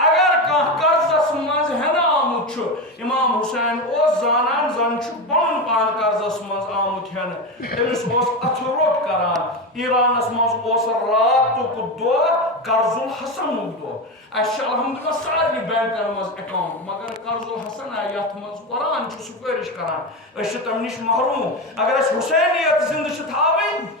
اگر کانٛہہ قرضس منٛز ہٮ۪نہٕ آمُت چھُ امام حُسین اوس زانان زن چھُ پنُن پان قرضس منٛز آمُت ہٮ۪نہٕ تٔمِس اوس اتھٕ روٚٹ کران ایٖرانس منٛز اوس راتُک دۄہ قرض الحسنُک دۄہ اَسہِ چھُ الحمدُاللہ سارنٕے بینکن منٛز اکاونٹ مگر قرض الحسن آیہِ یتھ منٛز قرآن چھُ سُفٲرِش کران أسۍ چھِ تمہِ نِش محروم اگر أسۍ حُسینیت زندٕ چھِ تھاوٕنۍ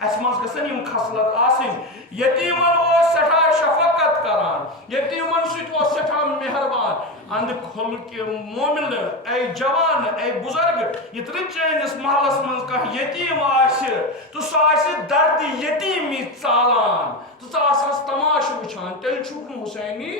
اَسہِ منٛز گژھن یِم خصلت آسٕنۍ یتیٖمن اوس سٮ۪ٹھاہ شفقت کران یتیمن سۭتۍ اوس سٮ۪ٹھاہ مہربان اندٕ کھُل کہ مومن اے جوان اے بزرگ یترِ چٲنِس محلس منٛز کانٛہہ یتیٖم آسہِ تہٕ سُہ آسہِ درد یتیٖمی ژالان تہٕ ژٕ آسہس تماشہٕ وٕچھان تیٚلہِ چھُکھ نہٕ حُسینی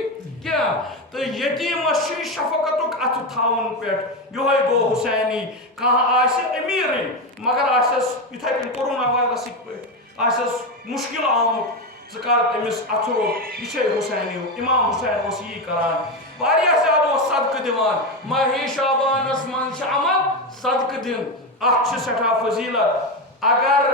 کینٛہہ تہٕ یتیٖمس چھُے شفقتُک اَتھٕ تھاوُن پٮ۪ٹھ یِہوے گوٚو حُسینی کانٛہہ آسہِ أمیٖرٕے مگر آسٮ۪س یِتھَے کٔنۍ کورونا وایرسٕکۍ پٲٹھۍ آسٮ۪س مُشکِل آمُت ژٕ کر تٔمِس اَتھٕ روٚٹ یہِ چھے حُسینی اِمام حُسین اوس یی کران واریاہ زیادٕ اوس صدقہٕ دِوان ماہِ شابانس منٛز چھِ عمل صدقہٕ دِنۍ اَتھ چھِ سٮ۪ٹھاہ فضیٖلت اگر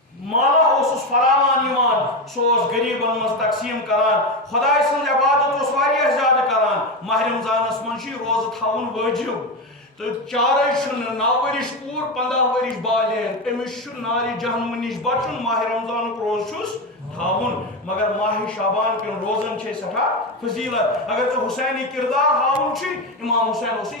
مالا اوسُس فراوان یِوان سُہ اوس غریٖبن منٛز تقسیٖم کران خۄداے سٕنٛز عبادت اوس واریاہ زیادٕ کران ماہِ رمضانس منٛز چھُ یہِ روزٕ تھاوُن وٲجِب تہٕ چارے چھُنہٕ 9 ؤرِش کوٗر 15 ؤرِش بالین أمِس چھُ نارِ جہنمہٕ نِش بچُن ماہِ رمضانُک روزٕ چھُس تھاوُن مگر ماہِ شابان کٮ۪ن روزن چھے سٮ۪ٹھاہ فضیٖلت اگر ژٕ حُسینی کردار ہاوُن چھُے اِمام حُسین اوسُے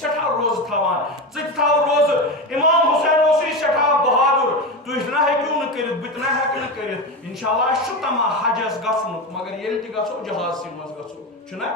سٮ۪ٹھاہ روزٕ تھاوان ژٕ تہِ تھاو روزٕ اِمام حُسین اوسُے سٮ۪ٹھاہ بہادُر تُہۍ نہ ہیٚکِو نہٕ کٔرِتھ بہٕ تہِ نہ ہیٚکہٕ نہٕ کٔرِتھ انشاء اللہ چھُ تمہ حجس گژھنُک مگر ییٚلہِ تہِ گژھو جہازسٕے منٛز گژھو چھُنہ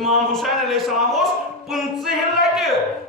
اِمام حُسین علیہ السلام اوس 15 لٹہِ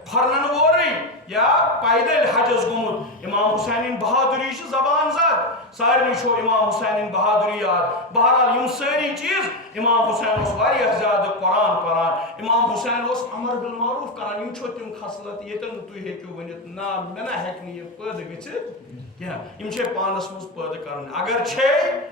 کھۄرنن وورٕے یا پیدل حجس گوٚمُت اِمام حُسینٕنۍ بہادُری چھِ زبان زد سارنٕے چھو اِمام حُسینٕنۍ بہادُری یاد بہرحال یِم سٲری چیٖز اِمام حُسین اوس واریاہ زیادٕ قرآن پران اِمام حُسین اوس امر بالمعروف کران یِم چھو تِم خصلت ییٚتٮ۪ن نہٕ تُہۍ ہیٚکِو ؤنِتھ نہ مےٚ نہ ہیٚکہِ نہٕ یہِ پٲدٕ گٔژھِتھ کینٛہہ یِم چھے پانس منٛز پٲدٕ کرٕنۍ اگر چھے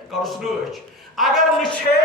کرُس رٲچھ اگر نہٕ چھے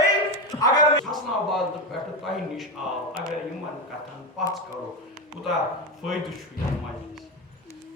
اگر حسن آباد پٮ۪ٹھٕ تۄہہِ نِش آو اگر یِمن کتھن پژھ کرو کوٗتاہ فٲیدٕ چھُ یہِ مجلس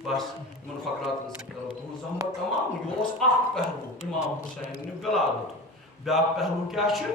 بس یِمن فقراتن سۭتۍ کرو تُہنٛز زحمت تمام یہِ اوس اکھ پہلوٗ اِمام حُسینہِ ولادتُک بیٛاکھ پہلوٗ کیٛاہ چھُ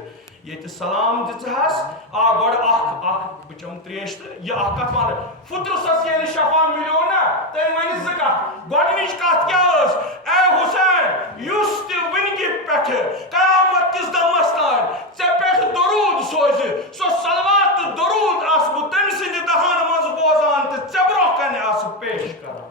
ییٚتہِ سلام دِژہس گۄڈٕ اکھ بہٕ چمہٕ تریش تہٕ یہِ اکھ کتھ ونہٕ فُطرسس ییٚلہِ شفا مِلیو نا تٔمۍ ونہِ 2 کتھٕ گۄڈنِچ کتھ کیٛاہ ٲس اے حُسین یُس تہِ وٕنکہِ پٮ۪ٹھٕ قیامت کِس دۄہس تانۍ ژےٚ پٮ۪ٹھ دروٗد سوزِ سۄ صلوات تہٕ دروٗد آسہٕ بہٕ تٔمۍ سٕنٛدِ دہن منٛز بوزان تہٕ ژےٚ برونٛہہ کنہِ آسہٕ پیش کران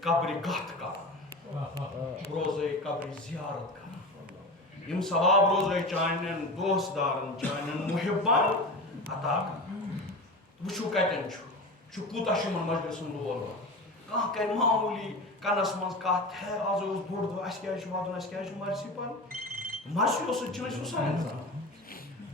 قبرِ کتھ کران روزے قبرِ زیارت کران یِم ثواب روزے چانٮ۪ن دوست دارن چانٮ۪ن محبن عطا کران وٕچھِو کتٮ۪ن چھُ کوٗتاہ چھُ یِمن مجلسن لول کانٛہہ کرِ معموٗلی کنس منٛز کتھ ہے آز اوس بوٚڑ دۄہ اَسہِ کیٛازِ چھُ واتُن اَسہِ کیٛازِ چھُ مرثی پرُن مرثیو سۭتۍ چھِنہٕ أسۍ حُسین زانان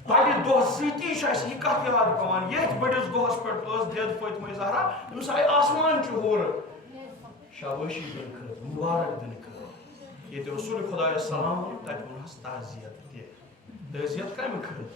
بَڑِ دۄہ سۭتی چھُ اَسہِ یہِ کتھ یاد پیٚوان ییٚتھۍ بٔڑِس دۄہس پٮ۪ٹھ ٲس دٮ۪د فٲطمہ زہرا أمِس آیہِ آسمان چھُ ہورٕ شابٲشی دِنہٕ خٲطرٕ مُبارک دِنہٕ خٲطرٕ ییٚتہِ رسول خۄدایس سلام تتہِ ووٚنہس تعزیت تہِ تعزیت کمہِ خٲطرٕ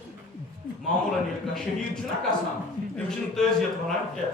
معموٗلن ییٚلہِ کانٛہہ شہیٖد چھُنہ گژھان أمِس چھِنہٕ تعزیت ونان کینٛہہ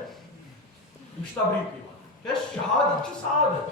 أمِس چھِ تبریٖکی ونان شہادت چھِ سعادت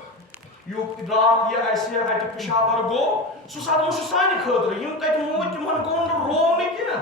رات یہِ اَسہِ اَتہِ پِشاور گوٚو سُہ صدمہٕ چھُ سانہِ خٲطرٕ یِم تتہِ موٗدۍ تِمن گوٚو نہٕ روو نہٕ کینٛہہ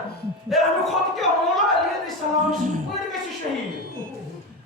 ہے اَمہِ کھۄتہٕ کیٛاہ مولا علی علیہ السلام پٔرۍ گژھِ شہیٖد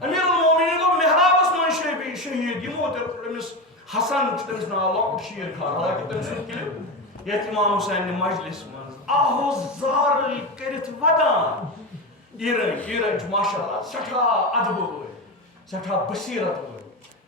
امیر المومنیٖن گوٚو محرابس منٛز شہیٖد یِمو تہِ أمِس حسن چھُ تٔمِس ناو لۄکُٹ شیٖر خان حالانکہِ تٔمۍ سُنٛد کِلپ یتھ اِمام حُسینہِ مجلس منٛز آہوس زارٕے کٔرِتھ ودان ایٖرٲنۍ چھُ ماشاء اللہ سٮ۪ٹھاہ ادبہٕ وٲلۍ سٮ۪ٹھاہ بصیٖرت وٲلۍ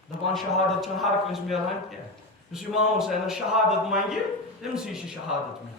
دپان شہادت چھنہٕ ہر کٲنٛسہِ میلان کینٛہہ یُس اِمام حُسینس شہادت منگہِ تٔمسٕے چھِ شہادت میلان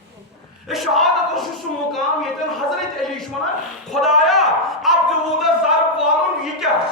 شہادت چھُ سُہ مُقام ییٚتٮ۪ن حضرت علی چھُ ونان خۄدایا عبدوٗدس ضرب والُن یہِ کیٛاہ چھُ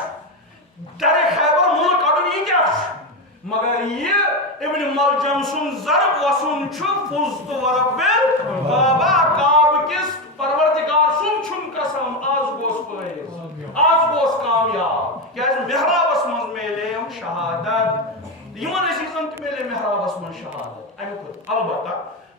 درِ خیبر مُلہٕ کڑُن یہِ کیٛاہ چھُ مگر یہِ ابن ملجم سُنٛد ضرب وسُن چھُ فُزتُ وربِل کعبہ کعبہٕ کِس پروردگار سُنٛد چھُم قسم آز گوٚس فٲیِض آز گوٚس کامیاب کیٛازِ محرابس منٛز میلیٚیَم شہادت یِمن عزیٖزن تہِ میلے محرابس منٛز شہادت اَمہِ کھۄتہٕ البتہ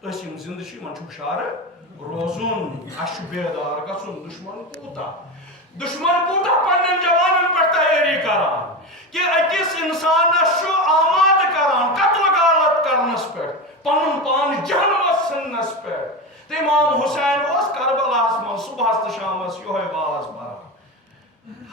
أسۍ یِم زِندٕ چھِ یِمن چھُ ہُشارٕ روزُن اَسہِ چھُ بیدار گژھُن دُشمن کوٗتاہ پننٮ۪ن جوانن پٮ۪ٹھ تیٲری کران کہ أکِس اِنسانس چھُ آمادٕ کران قتل غارت کرنس پٮ۪ٹھ پنُن پان جہنمس ژھٕننس پٮ۪ٹھ تہٕ اِمام حُسین اوس کربلاہس منٛز صبحس تہٕ شامس یِہوے واز پران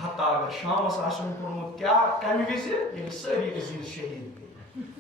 حتیٰ اگر شامس آسن کوٚرمُت کیٛاہ کمہِ وِزِ ییٚلہِ سٲری عزیٖز شہیٖد گٔے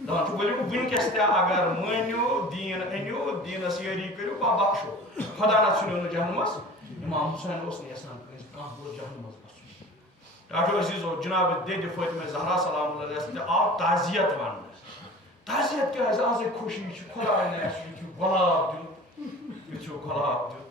دپان چھُ ؤلِو وٕنکیٚس تہِ اگر مٲنِو دیٖن أنِو دیٖنس یٲری کٔرِو بہٕ بخشو خۄدا نہ ژھٕنِو نہٕ جہنمس اِمام حُسین اوس نہٕ یژھان کانٛہہ گوٚژھ جہنمس گژھُن ڈاکٹر عزیٖزو جناب دٮ۪دِ فٲطمہ زہرا سلام اللہ علیہس تہِ آو تعزیت وننہٕ تعزیت کیٛازِ آزے خوشی چھِ خۄداے نہ اَسہِ یہِ چھُ گۄلاب دیُت یہِ چھُ گۄلاب دیُت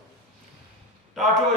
ٹاٹو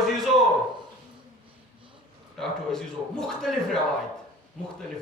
عزیزو مختلف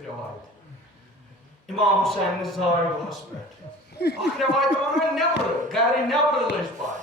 روایت امام حسین زاے دۄہس پٮ۪ٹھ اکھ روایت ونان نٮ۪برٕ گرِ نٮ۪برٕ لٔج پاے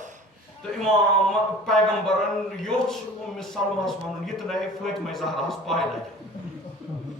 تہٕ امام پیغمبرن یوٚژھ سلمس ونُن یہِ تہِ نَے فاطمہ زہراہس پاے لگہِ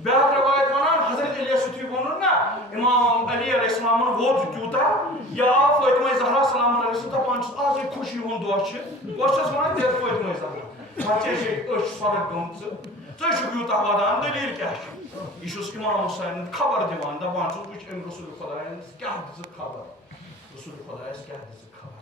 بیٛاکھ روایت ونان حضرت علیس یُتھُے ووٚنُن نا امام علی علیہ السلامن ووت تیوٗتاہ یہِ آو فاطمہ زہرا سلام علیہ سُہ دپان چھُس آز یہِ خوشی ہُنٛد دۄہ چھُ بہٕ چھُس ونان دِ فاطمہ زہرا ژےٚ چھے أچھ سۄرٕگ گٔمژٕ ژٕ چھُکھ یوٗتاہ ودان دٔلیٖل کیٛاہ چھِ یہِ چھُس امام حسین خبر دِوان دپان چھُس وٕچھ أمۍ رسول خۄدایس کیٛاہ دِژٕکھ خبر رسول خۄدایس کیٛاہ دِژٕکھ خبر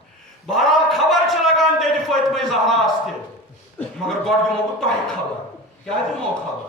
بہرحال خبر چھِ لگان دِنہِ فاطمہ زہراہس تہِ مگر گۄڈٕ دِمو بہٕ تۄہہِ خبر کیٛاہ دِمو خبر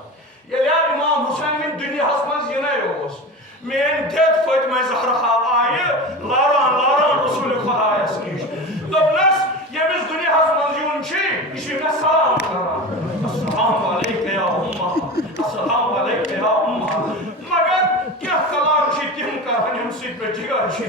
ییٚلہِ امام حسین وۄنۍ دُنیاہس منٛز یِنَے اوس میٲنۍ دٮ۪د فاطمہ زہرا آیہِ لاران لاران رسول خۄدایس نِش دوٚپنس ییٚمِس دُنیاہس منٛز یُن چھُ یہِ چھُ مےٚ سلام کران السلام علیکم یا اُمہ السلام علیکم یا اُمہ مگر کینٛہہ کلام چھِ تِم کران ییٚمہِ سۭتۍ مےٚ جِگر چھِ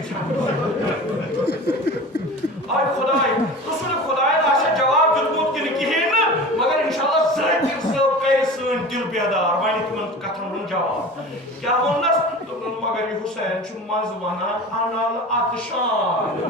آے خۄداے رسول خۄداین آسہِ جواب دیُتمُت کِنہٕ کِہیٖنۍ نہٕ مگر انشاءاللہ ذٲتی صٲب کرِ سٲنۍ دِل بیدار وۄنۍ تِمن کتھن ہُنٛد جواب کیٛاہ ووٚننس دوٚپُن مگر یہِ حُسین چھُ منٛزٕ ونان انل اتشان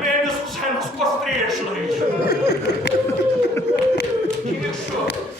میٲنِس حُسینس کۄس تریش لٔج ٹھیٖک چھُ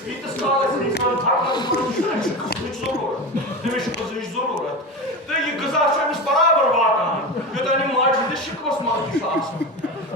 ییٖتِس کالس انسان تھکنس منٛز چھُ أمِس چھُ غذہٕچ ضروٗرت تٔمِس چھُ غذہٕچ ضروٗرت تہٕ یہِ غذا چھُ أمِس برابر واتان یوٚتانۍ یہِ ماجہِ ہٕنٛدِس شِکوس منٛز تہِ چھُ آسان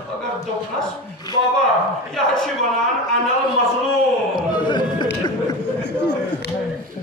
مگر دوٚپنس بابا یہِ حظ چھِ ونان انل مظلوم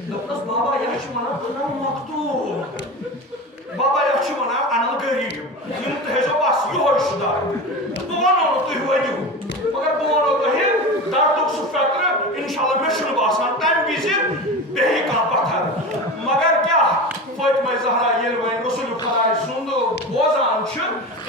دوٚپنس بابا یہِ حظ چھِ ونان انل مقتوٗل بابا یہِ حظ چھِ ونان انل غریٖب یِم تھٲیزیو بس یِہوے چھُ در بہٕ ونو نہٕ تُہۍ ؤنِو مگر بہٕ ونو تۄہہِ دردُک سُہ فِکرٕ انشاءاللہ مےٚ چھُنہٕ باسان تمہِ وِزِ بیٚیہِ کانٛہہ پتھر مگر کیٛاہ فاطمہ زہرا ییٚلہِ وۄنۍ رسول خۄداے سُنٛد بوزان چھِ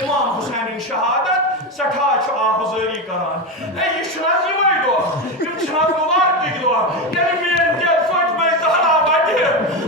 امام حُسینٕنۍ شہادت سٮ۪ٹھاہ چھُ آبزٲری کران ہے یہِ چھُنہٕ حظ یِمے دۄہ یِم چھِنہٕ حظ مُبارکٕکۍ دۄہ ییٚلہِ میٲنۍ دٮ۪د فاطمہ زہرا وتہِ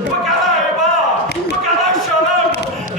بہٕ کرٕ عبادت بہٕ کرٕ شرم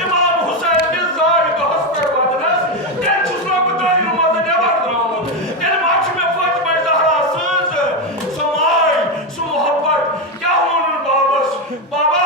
امام حُسین کِس زایہِ دۄہس پٮ۪ٹھ ودنس تیٚلہِ چھُس نہٕ بہٕ دٲیرٕ منٛزٕ نٮ۪بر درٛامُت تیٚلہِ ما چھُ مےٚ فاطمہ زہرا سٕنٛز سۄ ماے سُہ محبت کیٛاہ ووٚنُن بابس بابا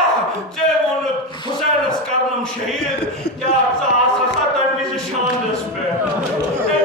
ژےٚ ووٚنُتھ حُسینس کرنم شہیٖد کیٛاہ ژٕ آس ہسا تمہِ وِزِ شاندس پٮ۪ٹھ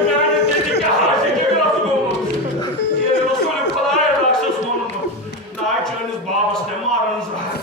میانہِ دِلہِ کیٛاہ آسہِ جِگرس گوٚمُت ییٚلہِ رسول خۄدایَن آسٮ۪س ووٚنمُت ناے چٲنِس بابس تہِ مارن زہر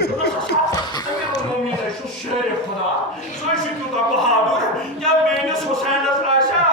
امیٖر المومنیٖن چھُ شیرِ خۄدا سُے چھُ تیوٗتاہ بہادُر کیٛاہ میٲنِس حُسینس آسیا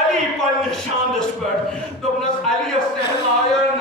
علی پننِس شاندس پٮ۪ٹھ دوٚپنس علیَس کہلایَن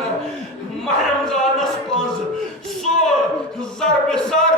ماہ رمضانس منٛز سُہ ضربہِ سر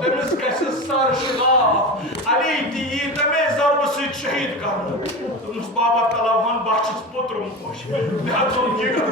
تٔمِس گژھِ سر شِگاف علی تہِ یی تمے ضربہٕ سۭتۍ شہیٖد کرنہٕ دوٚپنس بابا تلوہن بہٕ چھُس پوٚترُم خۄش مےٚ حظ ژوٚن جِگر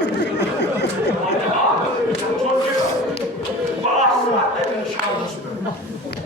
بہٕ آسہٕ تتٮ۪ن شاندس پٮ۪ٹھ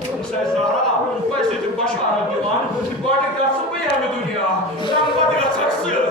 دوٚپنس ہے زہرا تۄہہِ سۭتۍ بشارت دِوان گۄڈٕ گژھٕ بہٕ ییٚمہِ دُنیا تمہِ پتہٕ گژھکھ ژٕ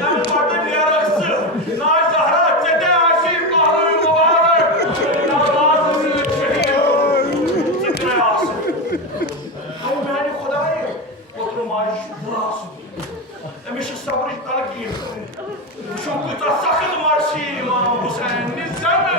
تمہِ پتہٕ نیرکھ ژٕ ناے زہرا ژےٚ تہِ آسی پہلوٕے مُبارک نمازٕ سۭتۍ شہیٖد ژٕ تہِ آسہٕ ہے میانہِ خۄدایہِ پوٚترٕ ماجہِ چھُ بُراسُن أمِس چھِ صبرٕچ تلقیٖن وٕچھو کۭژاہ سخت مرثی امام حُسین نِس زنہٕ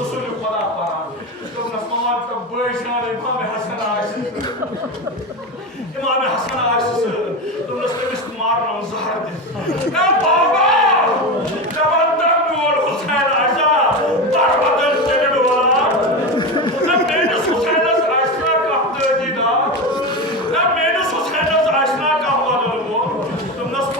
رسول خۄدا پران دوٚپنس مان ژٕ بٲے جانٕے امام حسن آسہِ